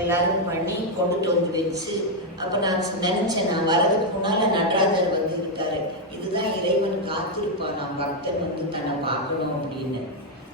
எல்லாரும் பண்ணி கொண்டுட்டு வந்து வச்சு, அப்போ நான் நினச்சேன் நான் வர்றதுக்கு முன்னால் நடராஜர் வந்து இருக்காரு, இதுதான் இறைவன் காத்திருப்பான் நான் பக்தன் வந்து தன்னை பார்க்கணும் அப்படின்னு.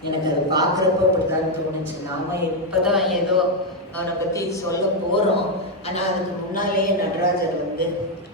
எனக்கு அதை பார்க்குறப்போ அப்படிதான் தோணுச்சு. நாம இப்போதான் ஏதோ அவனை பற்றி சொல்ல போகிறோம், ஆனால் அதுக்கு முன்னாலேயே நடராஜர் வந்து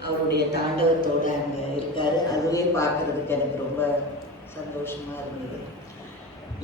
அவருடைய தாண்டவத்தோடு அங்கே இருக்காரு. அதுவே பார்க்குறதுக்கு எனக்கு ரொம்ப சந்தோஷமாக இருந்தது.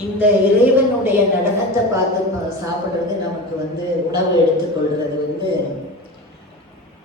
இந்த இறைவனுடைய நடனத்தை பார்த்து சாப்பிட்றது, நமக்கு வந்து உணவு எடுத்துக்கொள்கிறது வந்து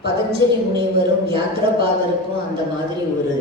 பதஞ்சலி முனிவரும் யாத்திரபாதருக்கும் அந்த மாதிரி ஒரு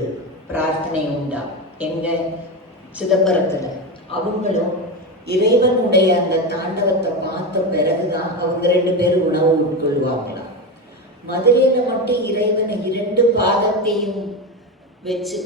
பிரார்த்தனை உண்டா எங்க சிதம்பரத்தில். அவங்களும் இறைவனுடைய அந்த தாண்டவத்தை பார்த்த பிறகுதான் அவங்க 2 பேரும் உணவு உட்கொள்வாங்களாம். மதுரையில் மட்டும் இறைவனை 2 பாதத்தையும் வச்சு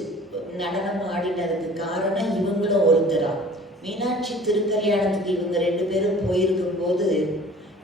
நடனம் ஆடினதுக்கு காரணம் இவங்களும் ஒருத்தரா. மீனாட்சி திருக்கல்யாணத்துக்கு இவங்க 2 பேரும் போயிருக்கும் போது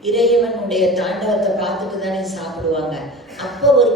இறைவனுடைய தாண்டவத்தை பார்த்துட்டு தானே சாப்பிடுவாங்க. அப்போ ஒரு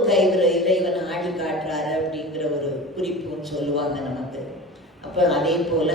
இறைவன் ஆடி காட்டுறாரு அப்படிங்கிற ஒரு குறிப்புன்னு சொல்லுவாங்க நமக்கு. அப்போ அதே போல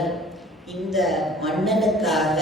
இந்த மன்னனுக்காக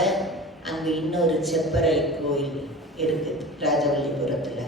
அங்கே இன்னொரு செப்பறை கோயில் இருக்குது ராஜவள்ளிபுரத்தில்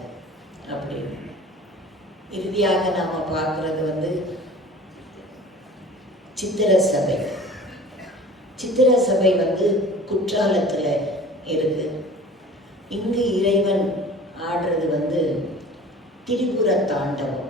அப்படின்னு. இறுதியாக நாம் பார்க்குறது வந்து சித்திர சபை. சித்திர சபை வந்து குற்றாலத்தில் இருக்கு. இங்கு இறைவன் ஆடுறது வந்து திரிபுர தாண்டவம்.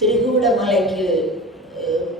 திரிகூடமலைக்கு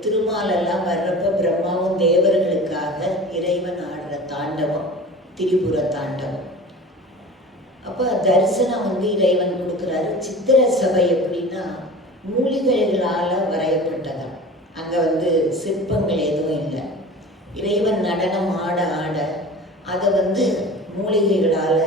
திருமாலெல்லாம் வர்றப்ப பிரம்மாவும் தேவர்களுக்காக இறைவன் ஆடுற தாண்டவம் திரிபுர தாண்டவம். அப்போ தரிசனம் வந்து இறைவன் கொடுக்குறாரு. சித்திர சபை எப்படின்னா மூலிகைகளால் வரையப்பட்டதா. அங்கே வந்து சிற்பங்கள் எதுவும் இல்லை. இறைவன் நடனம் ஆட ஆட அதை வந்து மூலிகைகளால்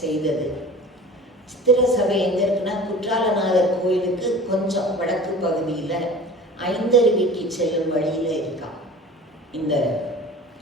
செய்தது. சித்திர சபை எங்கே இருக்குன்னா குற்றாலநாதர் கோயிலுக்கு கொஞ்சம் வடக்கு பகுதியில் ஐந்தருவிக்கு செல்லும் வழியில் இருக்கா இந்த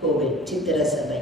கோவில் சித்திர சபை.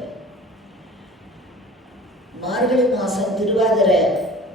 மார்கழி மாதம் திருவாதிரை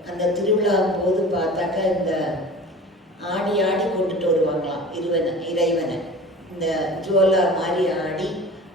அந்த திருவிழா போது பார்த்தாக்கா இந்த ஆடி ஆடி கொண்டுட்டு வருவாங்களாம் இறைவனை. இந்த ஜுவலா மாதிரி ஆடி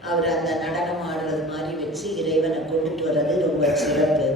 அவர் அந்த நடனம் ஆடுறது மாதிரி வச்சு இறைவனை கொண்டுட்டு வர்றது ரொம்ப சிறப்பு.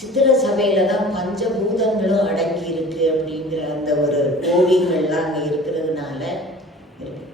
சித்திர சபையில தான் பஞ்சபூதங்களும் அடங்கி இருக்கு அப்படிங்கிற அந்த ஒரு ஓவியங்கள்லாம் அங்கே இருக்கிறதுனால இருக்கு.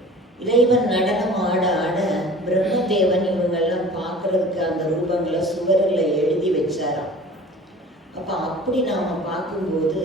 இறைவன் நடனம் ஆட ஆட பிரம்மதேவன் இவங்கெல்லாம் பார்க்கறதுக்கு அந்த ரூபங்களை சுவரில் எழுதி வச்சாராம். அப்போ அப்படி நாம் பார்க்கும்போது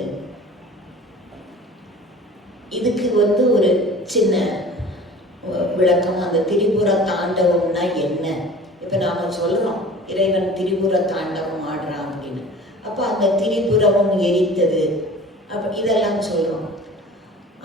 இதுக்கு வந்து ஒரு சின்ன விளக்கம். அந்த திரிபுர தாண்டவம்னா என்ன? இப்போ நாம் சொல்கிறோம் இறைவன் திரிபுர தாண்டவம் ஆடுறான் அப்படின்னு. அப்போ அந்த திரிபுரமும் எரித்தது அப்போ இதெல்லாம் சொல்கிறோம்.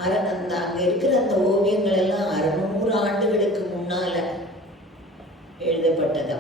அந்த அங்கே இருக்கிற அந்த ஓவியங்கள் எல்லாம் 600 ஆண்டுகளுக்கு முன்னால் எழுதப்பட்டதா.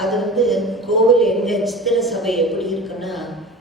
அது வந்து கோவில் எங்கே சித்திர சபை எப்படி இருக்குன்னா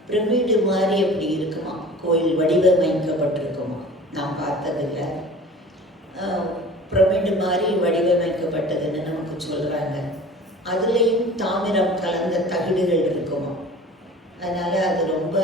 பிரமிடு மாதிரி எப்படி இருக்குமா. கோயில் வடிவமைக்கப்பட்டிருக்குமா. நான் பார்த்ததில்லை. பிரமிடு மாதிரி வடிவமைக்கப்பட்டதுன்னு நமக்கு சொல்கிறாங்க. அதுலேயும் தாமிரம் கலந்த தகிடுகள் இருக்குமா. அதனால் அது ரொம்ப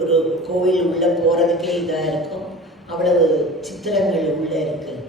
ஒரு கோவில் உள்ளே போகிறதுக்கே இதாக இருக்கும். அவ்வளவு சித்திரங்கள் உள்ளே இருக்குது.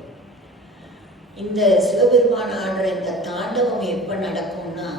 இந்த சிவபெருமான் ஆடுற இந்த தாண்டவம் எப்போ நடக்கும்னா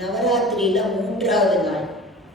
நவராத்திரியில் 3வது நாள்.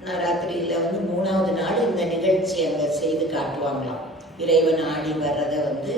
நவராத்திரியில் 3வது நாள் இந்த நிகழ்ச்சி அங்கே செய்து காட்டுவாங்களாம். இறைவன் ஆடி வர்றதை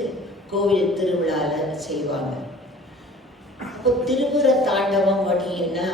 கோவில் திருவிழாவில் செய்வாங்க. அப்போ திரிபுர தாண்டவம் அப்படின்னா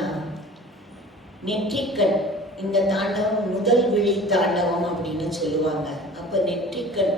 நெற்றிக்கண். இந்த தாண்டவம் முதல் விழி தாண்டவம் அப்படின்னு சொல்லுவாங்க. அப்போ நெற்றிக்கண்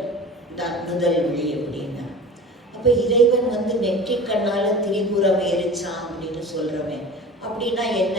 தான் முதல் விழி அப்படின்னா. அப்போ இறைவன் நெற்றிக்கண்ணால் திரிபுரம் எரிச்சான் அப்படின்னு சொல்கிறோமே, அப்படின்னா என்ன?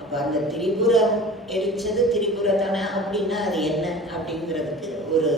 அப்போ அந்த திரிபுரம் எரிச்சது திரிபுர தானே, அப்படின்னா அது என்ன அப்படிங்கிறதுக்கு ஒரு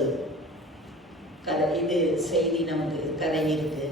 கதை, இது செய்தி நமக்கு கதை இருக்கு.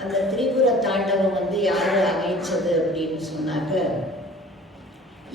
அந்த திரிபுர தாண்டவம் யார் அமைச்சது அப்படின்னு சொன்னாக்க,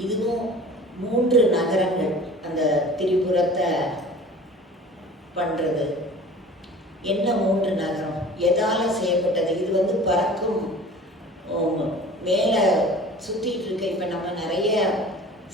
இதுவும் 3 நகரங்கள் அந்த திரிபுரத்தை பண்றது. என்ன 3 நகரம், எதால செய்யப்பட்டது? இது பறக்கும் மேலே சுற்றிட்டு இருக்க. இப்போ நம்ம நிறைய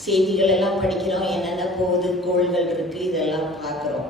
செய்திகள் எல்லாம் படிக்கிறோம், என்னென்ன போகுது, கோள்கள் இருக்கு, இதெல்லாம் பார்க்குறோம்.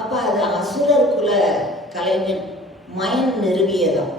அப்போ அது அசுரர் குல கலைஞன் மயன் நிறுவியதாம்.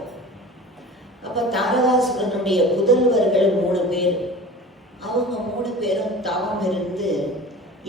அப்போ தாரகாசுரனுடைய புதல்வர்கள் 3 பேர். அவங்க 3 பேரும் தவம் இருந்து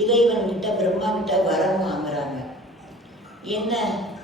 இறைவன் கிட்ட பிரம்மா கிட்ட வரம் வாங்குறாங்க. என்ன,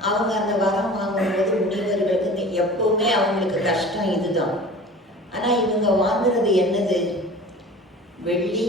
அவங்க அந்த வரம் வாங்கும்போது முனிவர்களுக்கு எப்பவுமே அவங்களுக்கு கஷ்டம் இதுதான். ஆனால் இவங்க வாங்குறது என்னது? வெள்ளி,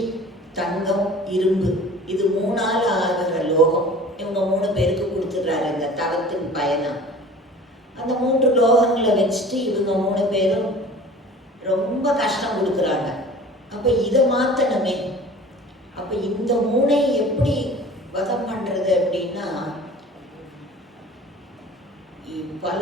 தங்கம், இரும்பு, இது 3ஆல் ஆகிற லோகம். இவங்க 3 பேருக்கு கொடுத்துடுறாரு இந்த தவத்தின் பயணம். அந்த 3 லோகங்களை வச்சுட்டு இவங்க 3 பேரும் ரொம்ப கஷ்டம் கொடுக்குறாங்க. அப்போ இதை மாற்றணுமே. அப்போ இந்த 3ஐ எப்படி வதம் பண்ணுறது அப்படின்னா, பல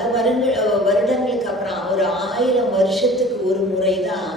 வருடங்களுக்கு அப்புறம் ஒரு 1000 வருஷத்துக்கு ஒரு முறை தான்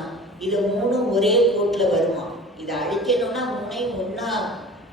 இது 3ம் ஒரே கோட்டில் வருமா. இதை அழிக்கணும்னா 3ஐயும் ஒன்றா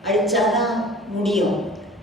அழிச்சாதான் முடியும்.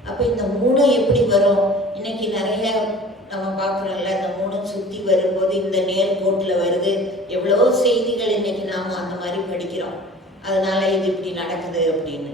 அப்போ இந்த 3 எப்படி வரும்? இன்னைக்கு நிறைய நம்ம பார்க்குறோம்ல, இந்த 3ம் சுற்றி வரும்போது இந்த நேர்கோட்டில் வருது. எவ்வளோ செய்திகள் இன்னைக்கு நாம் அந்த மாதிரி படிக்கிறோம். அதனால இது இப்படி நடக்குது அப்படின்னு.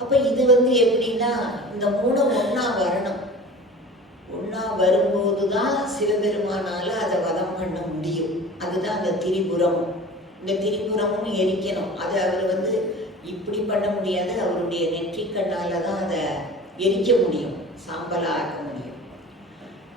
அப்போ இது எப்படின்னா, இந்த 3ம் ஒன்றா வரணும். ஒன்றா வரும்போது தான் சிவபெருமானால் அதை வதம் பண்ண முடியும். அதுதான் அந்த திரிபுரம். இந்த திரிபுரமும் எரிக்கணும். அது அவர் இப்படி பண்ண முடியாது. அவருடைய நெற்றிக்கண்ணால் தான் அதை எரிக்க முடியும், சாம்பலாக ஆக்க முடியும்.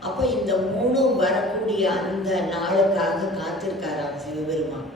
அப்போ இந்த 3ம் வரக்கூடிய அந்த நாளுக்காக காத்திருக்காராம் சிவபெருமான்.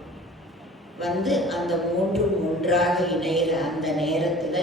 அந்த 3ம் ஒன்றாக இணைகிற அந்த நேரத்தில்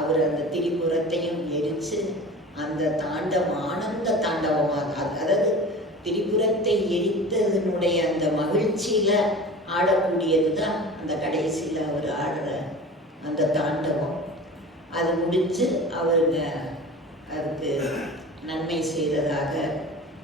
அவர் அந்த திரிபுரத்தையும் எரித்து அந்த தாண்டவம் ஆனந்த தாண்டவமாக, அதாவது திரிபுரத்தை எரித்ததனுடைய அந்த மகிழ்ச்சியில் ஆடக்கூடியது தான் அந்த கடைசியில் அவர் ஆடுற அந்த தாண்டவம். அது முடித்து அவருங்க அதுக்கு நன்மை செய்ததாக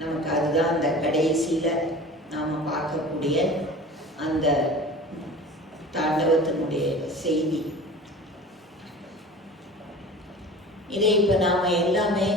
நமக்கு அதுதான் அந்த கடைசியில் நாம் பார்க்கக்கூடிய அந்த தாண்டவத்தினுடைய செய்தி. இதை இப்போ நாம் எல்லாமே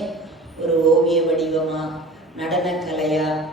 ஒரு ஓவிய வடிவமாக, நடனக்கலையாக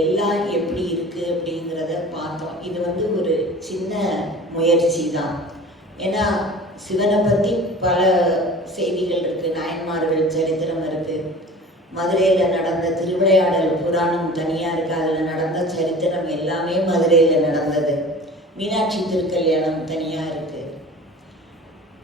எல்லாம் எப்படி இருக்குது அப்படிங்கிறத பார்த்தோம். இது ஒரு சின்ன முயற்சி தான். ஏன்னா சிவனை பற்றி பல செய்திகள் இருக்குது. நாயன்மார்கள் சரித்திரம் இருக்குது. மதுரையில் நடந்த திருவிளையாடல் புராணம் தனியாக இருக்குது. அதில் நடந்த சரித்திரம் எல்லாமே மதுரையில் நடந்தது. மீனாட்சி திருக்கல்யாணம் தனியாக இருக்குது.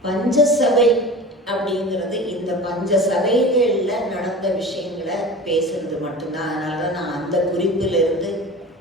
பஞ்சசபை அப்படிங்கிறது இந்த பஞ்சசபைகளில் நடந்த விஷயங்களை பேசுறது மட்டும்தான். அதனால தான் நான் அந்த குறிப்பிலிருந்து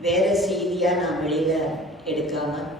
வேறு செய்தியாக நான் வெளியில் எடுக்காமல்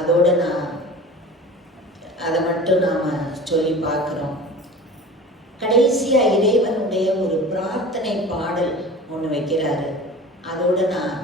அதோடு நான் அதை மட்டும் நாம் சொல்லி பார்க்குறோம். கடைசியாக இறைவனுடைய ஒரு பிரார்த்தனை பாடல் ஒன்று வைக்கிறாரு. அதோடு நான்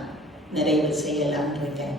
நிறைவு செய்யலாம்னு இருக்கேன்.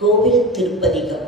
கோவில் திருப்பதிகம்,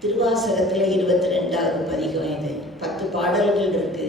திருவாசகத்தில் 22வது பதிகம். இது 10 பாடல்கள் இருக்கு.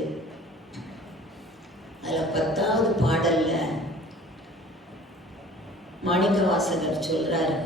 அதில் 10வது பாடல்ல மாணிக்கவாசகர் சொல்றாரு,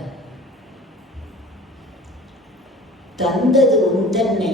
தந்தது உந்தன்னை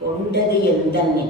கொண்டது எந்தன்னை.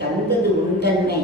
தந்தது உந்தன்னை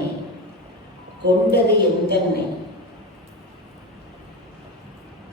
கொண்டது எந்தன்னை.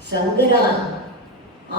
சங்கரா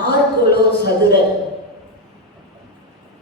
ஆர்கொலோ சதுரர்.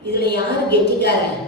இதுல யாரு கெட்டிக்காரன்?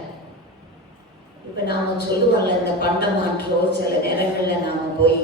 இப்ப நாம சொல்லுவோம்ல, இந்த பண்டமாற்றோ சில நேரங்கள்ல நாம போய்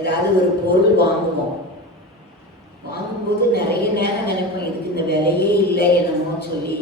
ஏதாவது ஒரு பொருள் வாங்குவோம். வாங்கும்போது நிறைய நேரம் நினைப்போம், இதுக்கு இந்த விலையே இல்லை என்னமோ சொல்லி.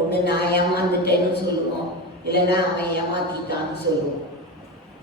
ஒன்று நான் ஏமாந்துட்டேன்னு சொல்லுவோம், இல்லைன்னா அவன் ஏமாத்திட்டான்னு சொல்லுவோம்.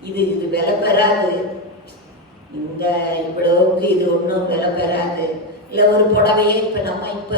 இது விலை பெறாது, இந்த இவ்வளவுக்கு இது ஒன்றும் விலை பெறாது. இல்லை ஒரு புடவையே இப்போ நம்ம இப்போ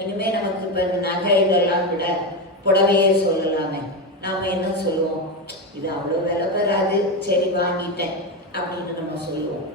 இனிமேல் நமக்கு இப்போ நகை இதெல்லாம் விட புடவையே சொல்லலாமே. நாம் என்ன சொல்லுவோம், இது அவ்வளோ விலை பெறாது, சரி வாங்கிட்டேன் அப்படின்னு நம்ம சொல்லுவோம்.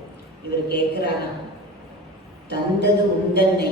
இவர் கேட்குறாங்க, தந்தது உந்தன்னை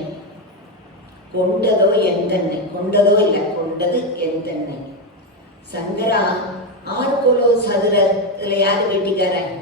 கொண்டதோ எந்தன்னை. கொண்டதோ இல்லை, கொண்டது எந்தன்னை. சங்கரா ஆர்கொலோ சதுரர். இதுல யாரு வெட்டிக்காரன்?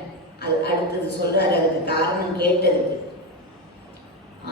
அது அடுத்தது சொல்றாரு, அதுக்கு காரணம் கேட்டதுக்கு.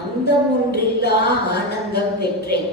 அந்தம் ஒன்றில்லா ஆனந்தம் பெற்றேன்.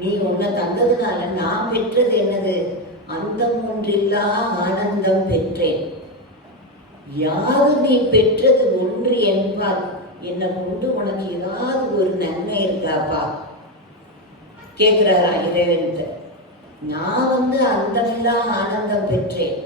நீ உன்னை தந்ததுனால நான் பெற்றது என்னது? அந்தம் ஒன்றில்லா ஆனந்தம் பெற்றேன். யாது நீ பெற்றது ஒன்று என்பார். என்னை கொண்டு உனக்கு ஏதாவது ஒரு நன்மை இருக்காப்பா கேட்கிறாரா இறைவன்கிட்ட. நான் அந்தமில்லா ஆனந்தம் பெற்றேன்.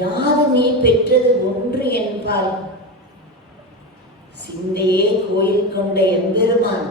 யாது நீ பெற்றது ஒன்று என்பால். சிந்தையே கோயில் கொண்ட எம்பெருமான்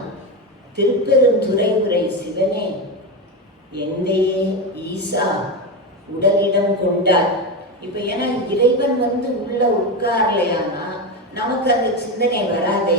திருப்பெருந்துறை உரை சிவனே எந்தையே ஈசா உடலிடம் கொண்டார். இப்ப ஏன்னா இறைவன் உள்ள உட்காரலையானா நமக்கு அந்த சிந்தனை வராதே.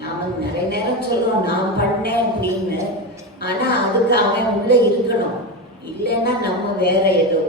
நாம நிறைய நேரம் சொல்றோம் நான் பண்ணேன் அப்படின்னு. ஆனா அதுக்கு அவன் உள்ள இருக்கணும், இல்லைன்னா நம்ம வேற ஏதோ.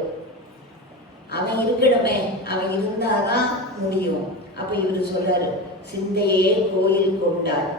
அவன் இருக்கணுமே, அவன் இருந்தாதான் முடியும். அப்ப இவரு சொல்றாரு, சிந்தையே கோயில் கொண்டார்,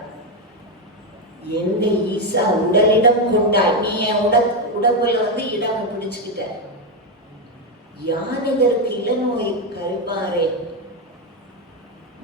எந்த ஈசா உடலிடம் கொண்டார். நீ என் உடம்புல இடம் பிடிச்சுக்கிட்ட. யான் இதற்கு இளநோய் கருப்பாரே.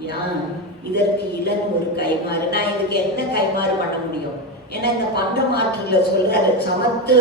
யான் இதற்கு இளன் ஒரு கைமாறு. நான் இதுக்கு என்ன கைமாறு பண்ண முடியும்? ஏன்னா இந்த பண்டமாற்றுல சொல்றாரு, சமத்து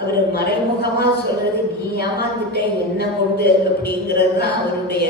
அவர் மறைமுகமா சொல்றது, நீ ஏமாந்துட்ட என்ன கொண்டு அப்படிங்கிறது தான் அவருடைய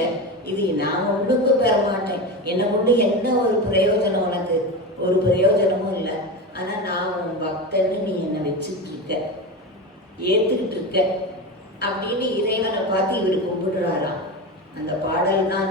இது. நான் ஒண்ணுக்கு பெற மாட்டேன், என்னை கொண்டு என்ன ஒரு பிரயோஜனம் உனக்கு? ஒரு பிரயோஜனமும் இல்லை. ஆனா நான் உன் பக்தன்னு நீ என்னை வச்சுக்கிட்டு இருக்க, ஏத்துக்கிட்டு இருக்க அப்படின்னு இறைவனை பார்த்து இவர் கும்பிடுறாராம். அந்த பாடல் தான்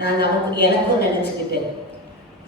நான் நமக்கு எனக்கும் நினைச்சுக்கிட்டேன்.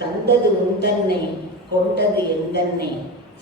தந்தது உந்தன்னை கொண்டது எந்தன்னை.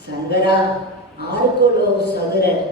சங்கரா ஆர்கொலோ சதுரர்.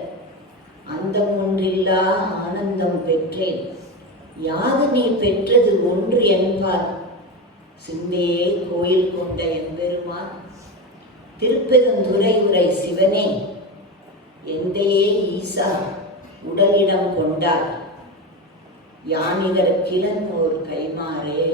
அந்தம் ஒன்றில்லா ஆனந்தம் பெற்றேன். யாது நீ பெற்றது ஒன்று என்பார். சிந்தையே கோயில் கொண்ட எம்பெருமான் திருப்பெருந்துறை உரை சிவனே எந்தையே ஈசா உடலிடம் கொண்டார். யானிதற்கிலன் ஒரு கைமாறே.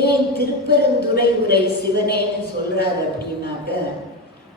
ஏன் திருப்பெருந்துறை உரை சிவனேன்னு சொல்றாரு அப்படின்னாக்க,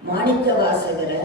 மாணிக்கவாசகரை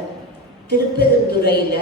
திருப்பெருந்துறையில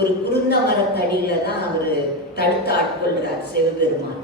ஒரு குருந்த மரத்தடியில தான் அவரு தடுத்து ஆட்கொள்றார் சிவபெருமான்.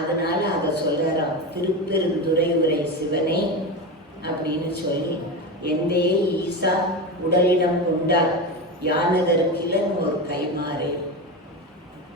அதனால அதை சொல்றாராம், திருப்பெருந்துறை உரை சிவனே அப்படின்னு சொல்லி, எந்தையே ஈசா உடலிடம் கொண்டார், யானதற்கிலன் ஒரு கைமாறே.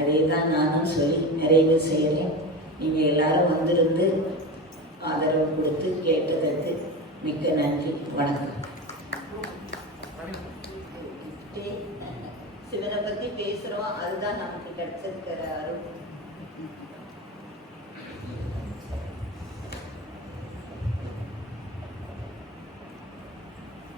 அதே தான் நானும் சொல்லி நிறைவு செய்கிறேன். நீங்கள் எல்லாரும் வந்திருந்து ஆதரவு கொடுத்து கேட்டதற்கு மிக்க நன்றி. வணக்கம். சிவனை பற்றி பேசுகிறோம், அதுதான் நமக்கு கிடைச்சிருக்கிற அருள்.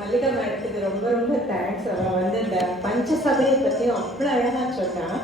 மல்லிகா மேடத்துக்கு ரொம்ப ரொம்ப தேங்க்ஸ். அவன் இந்த பஞ்சசபையை பற்றியும் அவ்வளோ அழகாக சொன்னான்.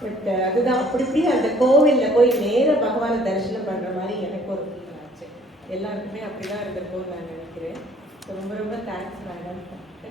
பட் அதுதான் அப்படி இப்படி அந்த கோவிலில் போய் நேர பகவானை தரிசனம் பண்ணுற மாதிரி எனக்கு ஒரு ஃபீல் ஆச்சு. எல்லாருக்குமே அப்படி தான் இருந்திருக்கும்னு நான் நினைக்கிறேன். ரொம்ப ரொம்ப தேங்க்ஸ் மேடம்.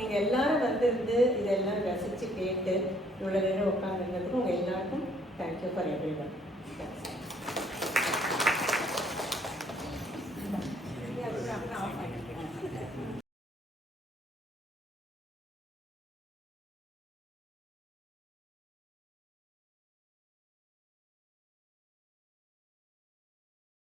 நீங்கள் எல்லாரும் இருந்து இதெல்லாம் ரசித்து கேட்டு இவ்வளோ நேரம் உட்காந்துருந்ததுக்கு உங்கள் எல்லாருக்கும் thank you for every one. Thanks.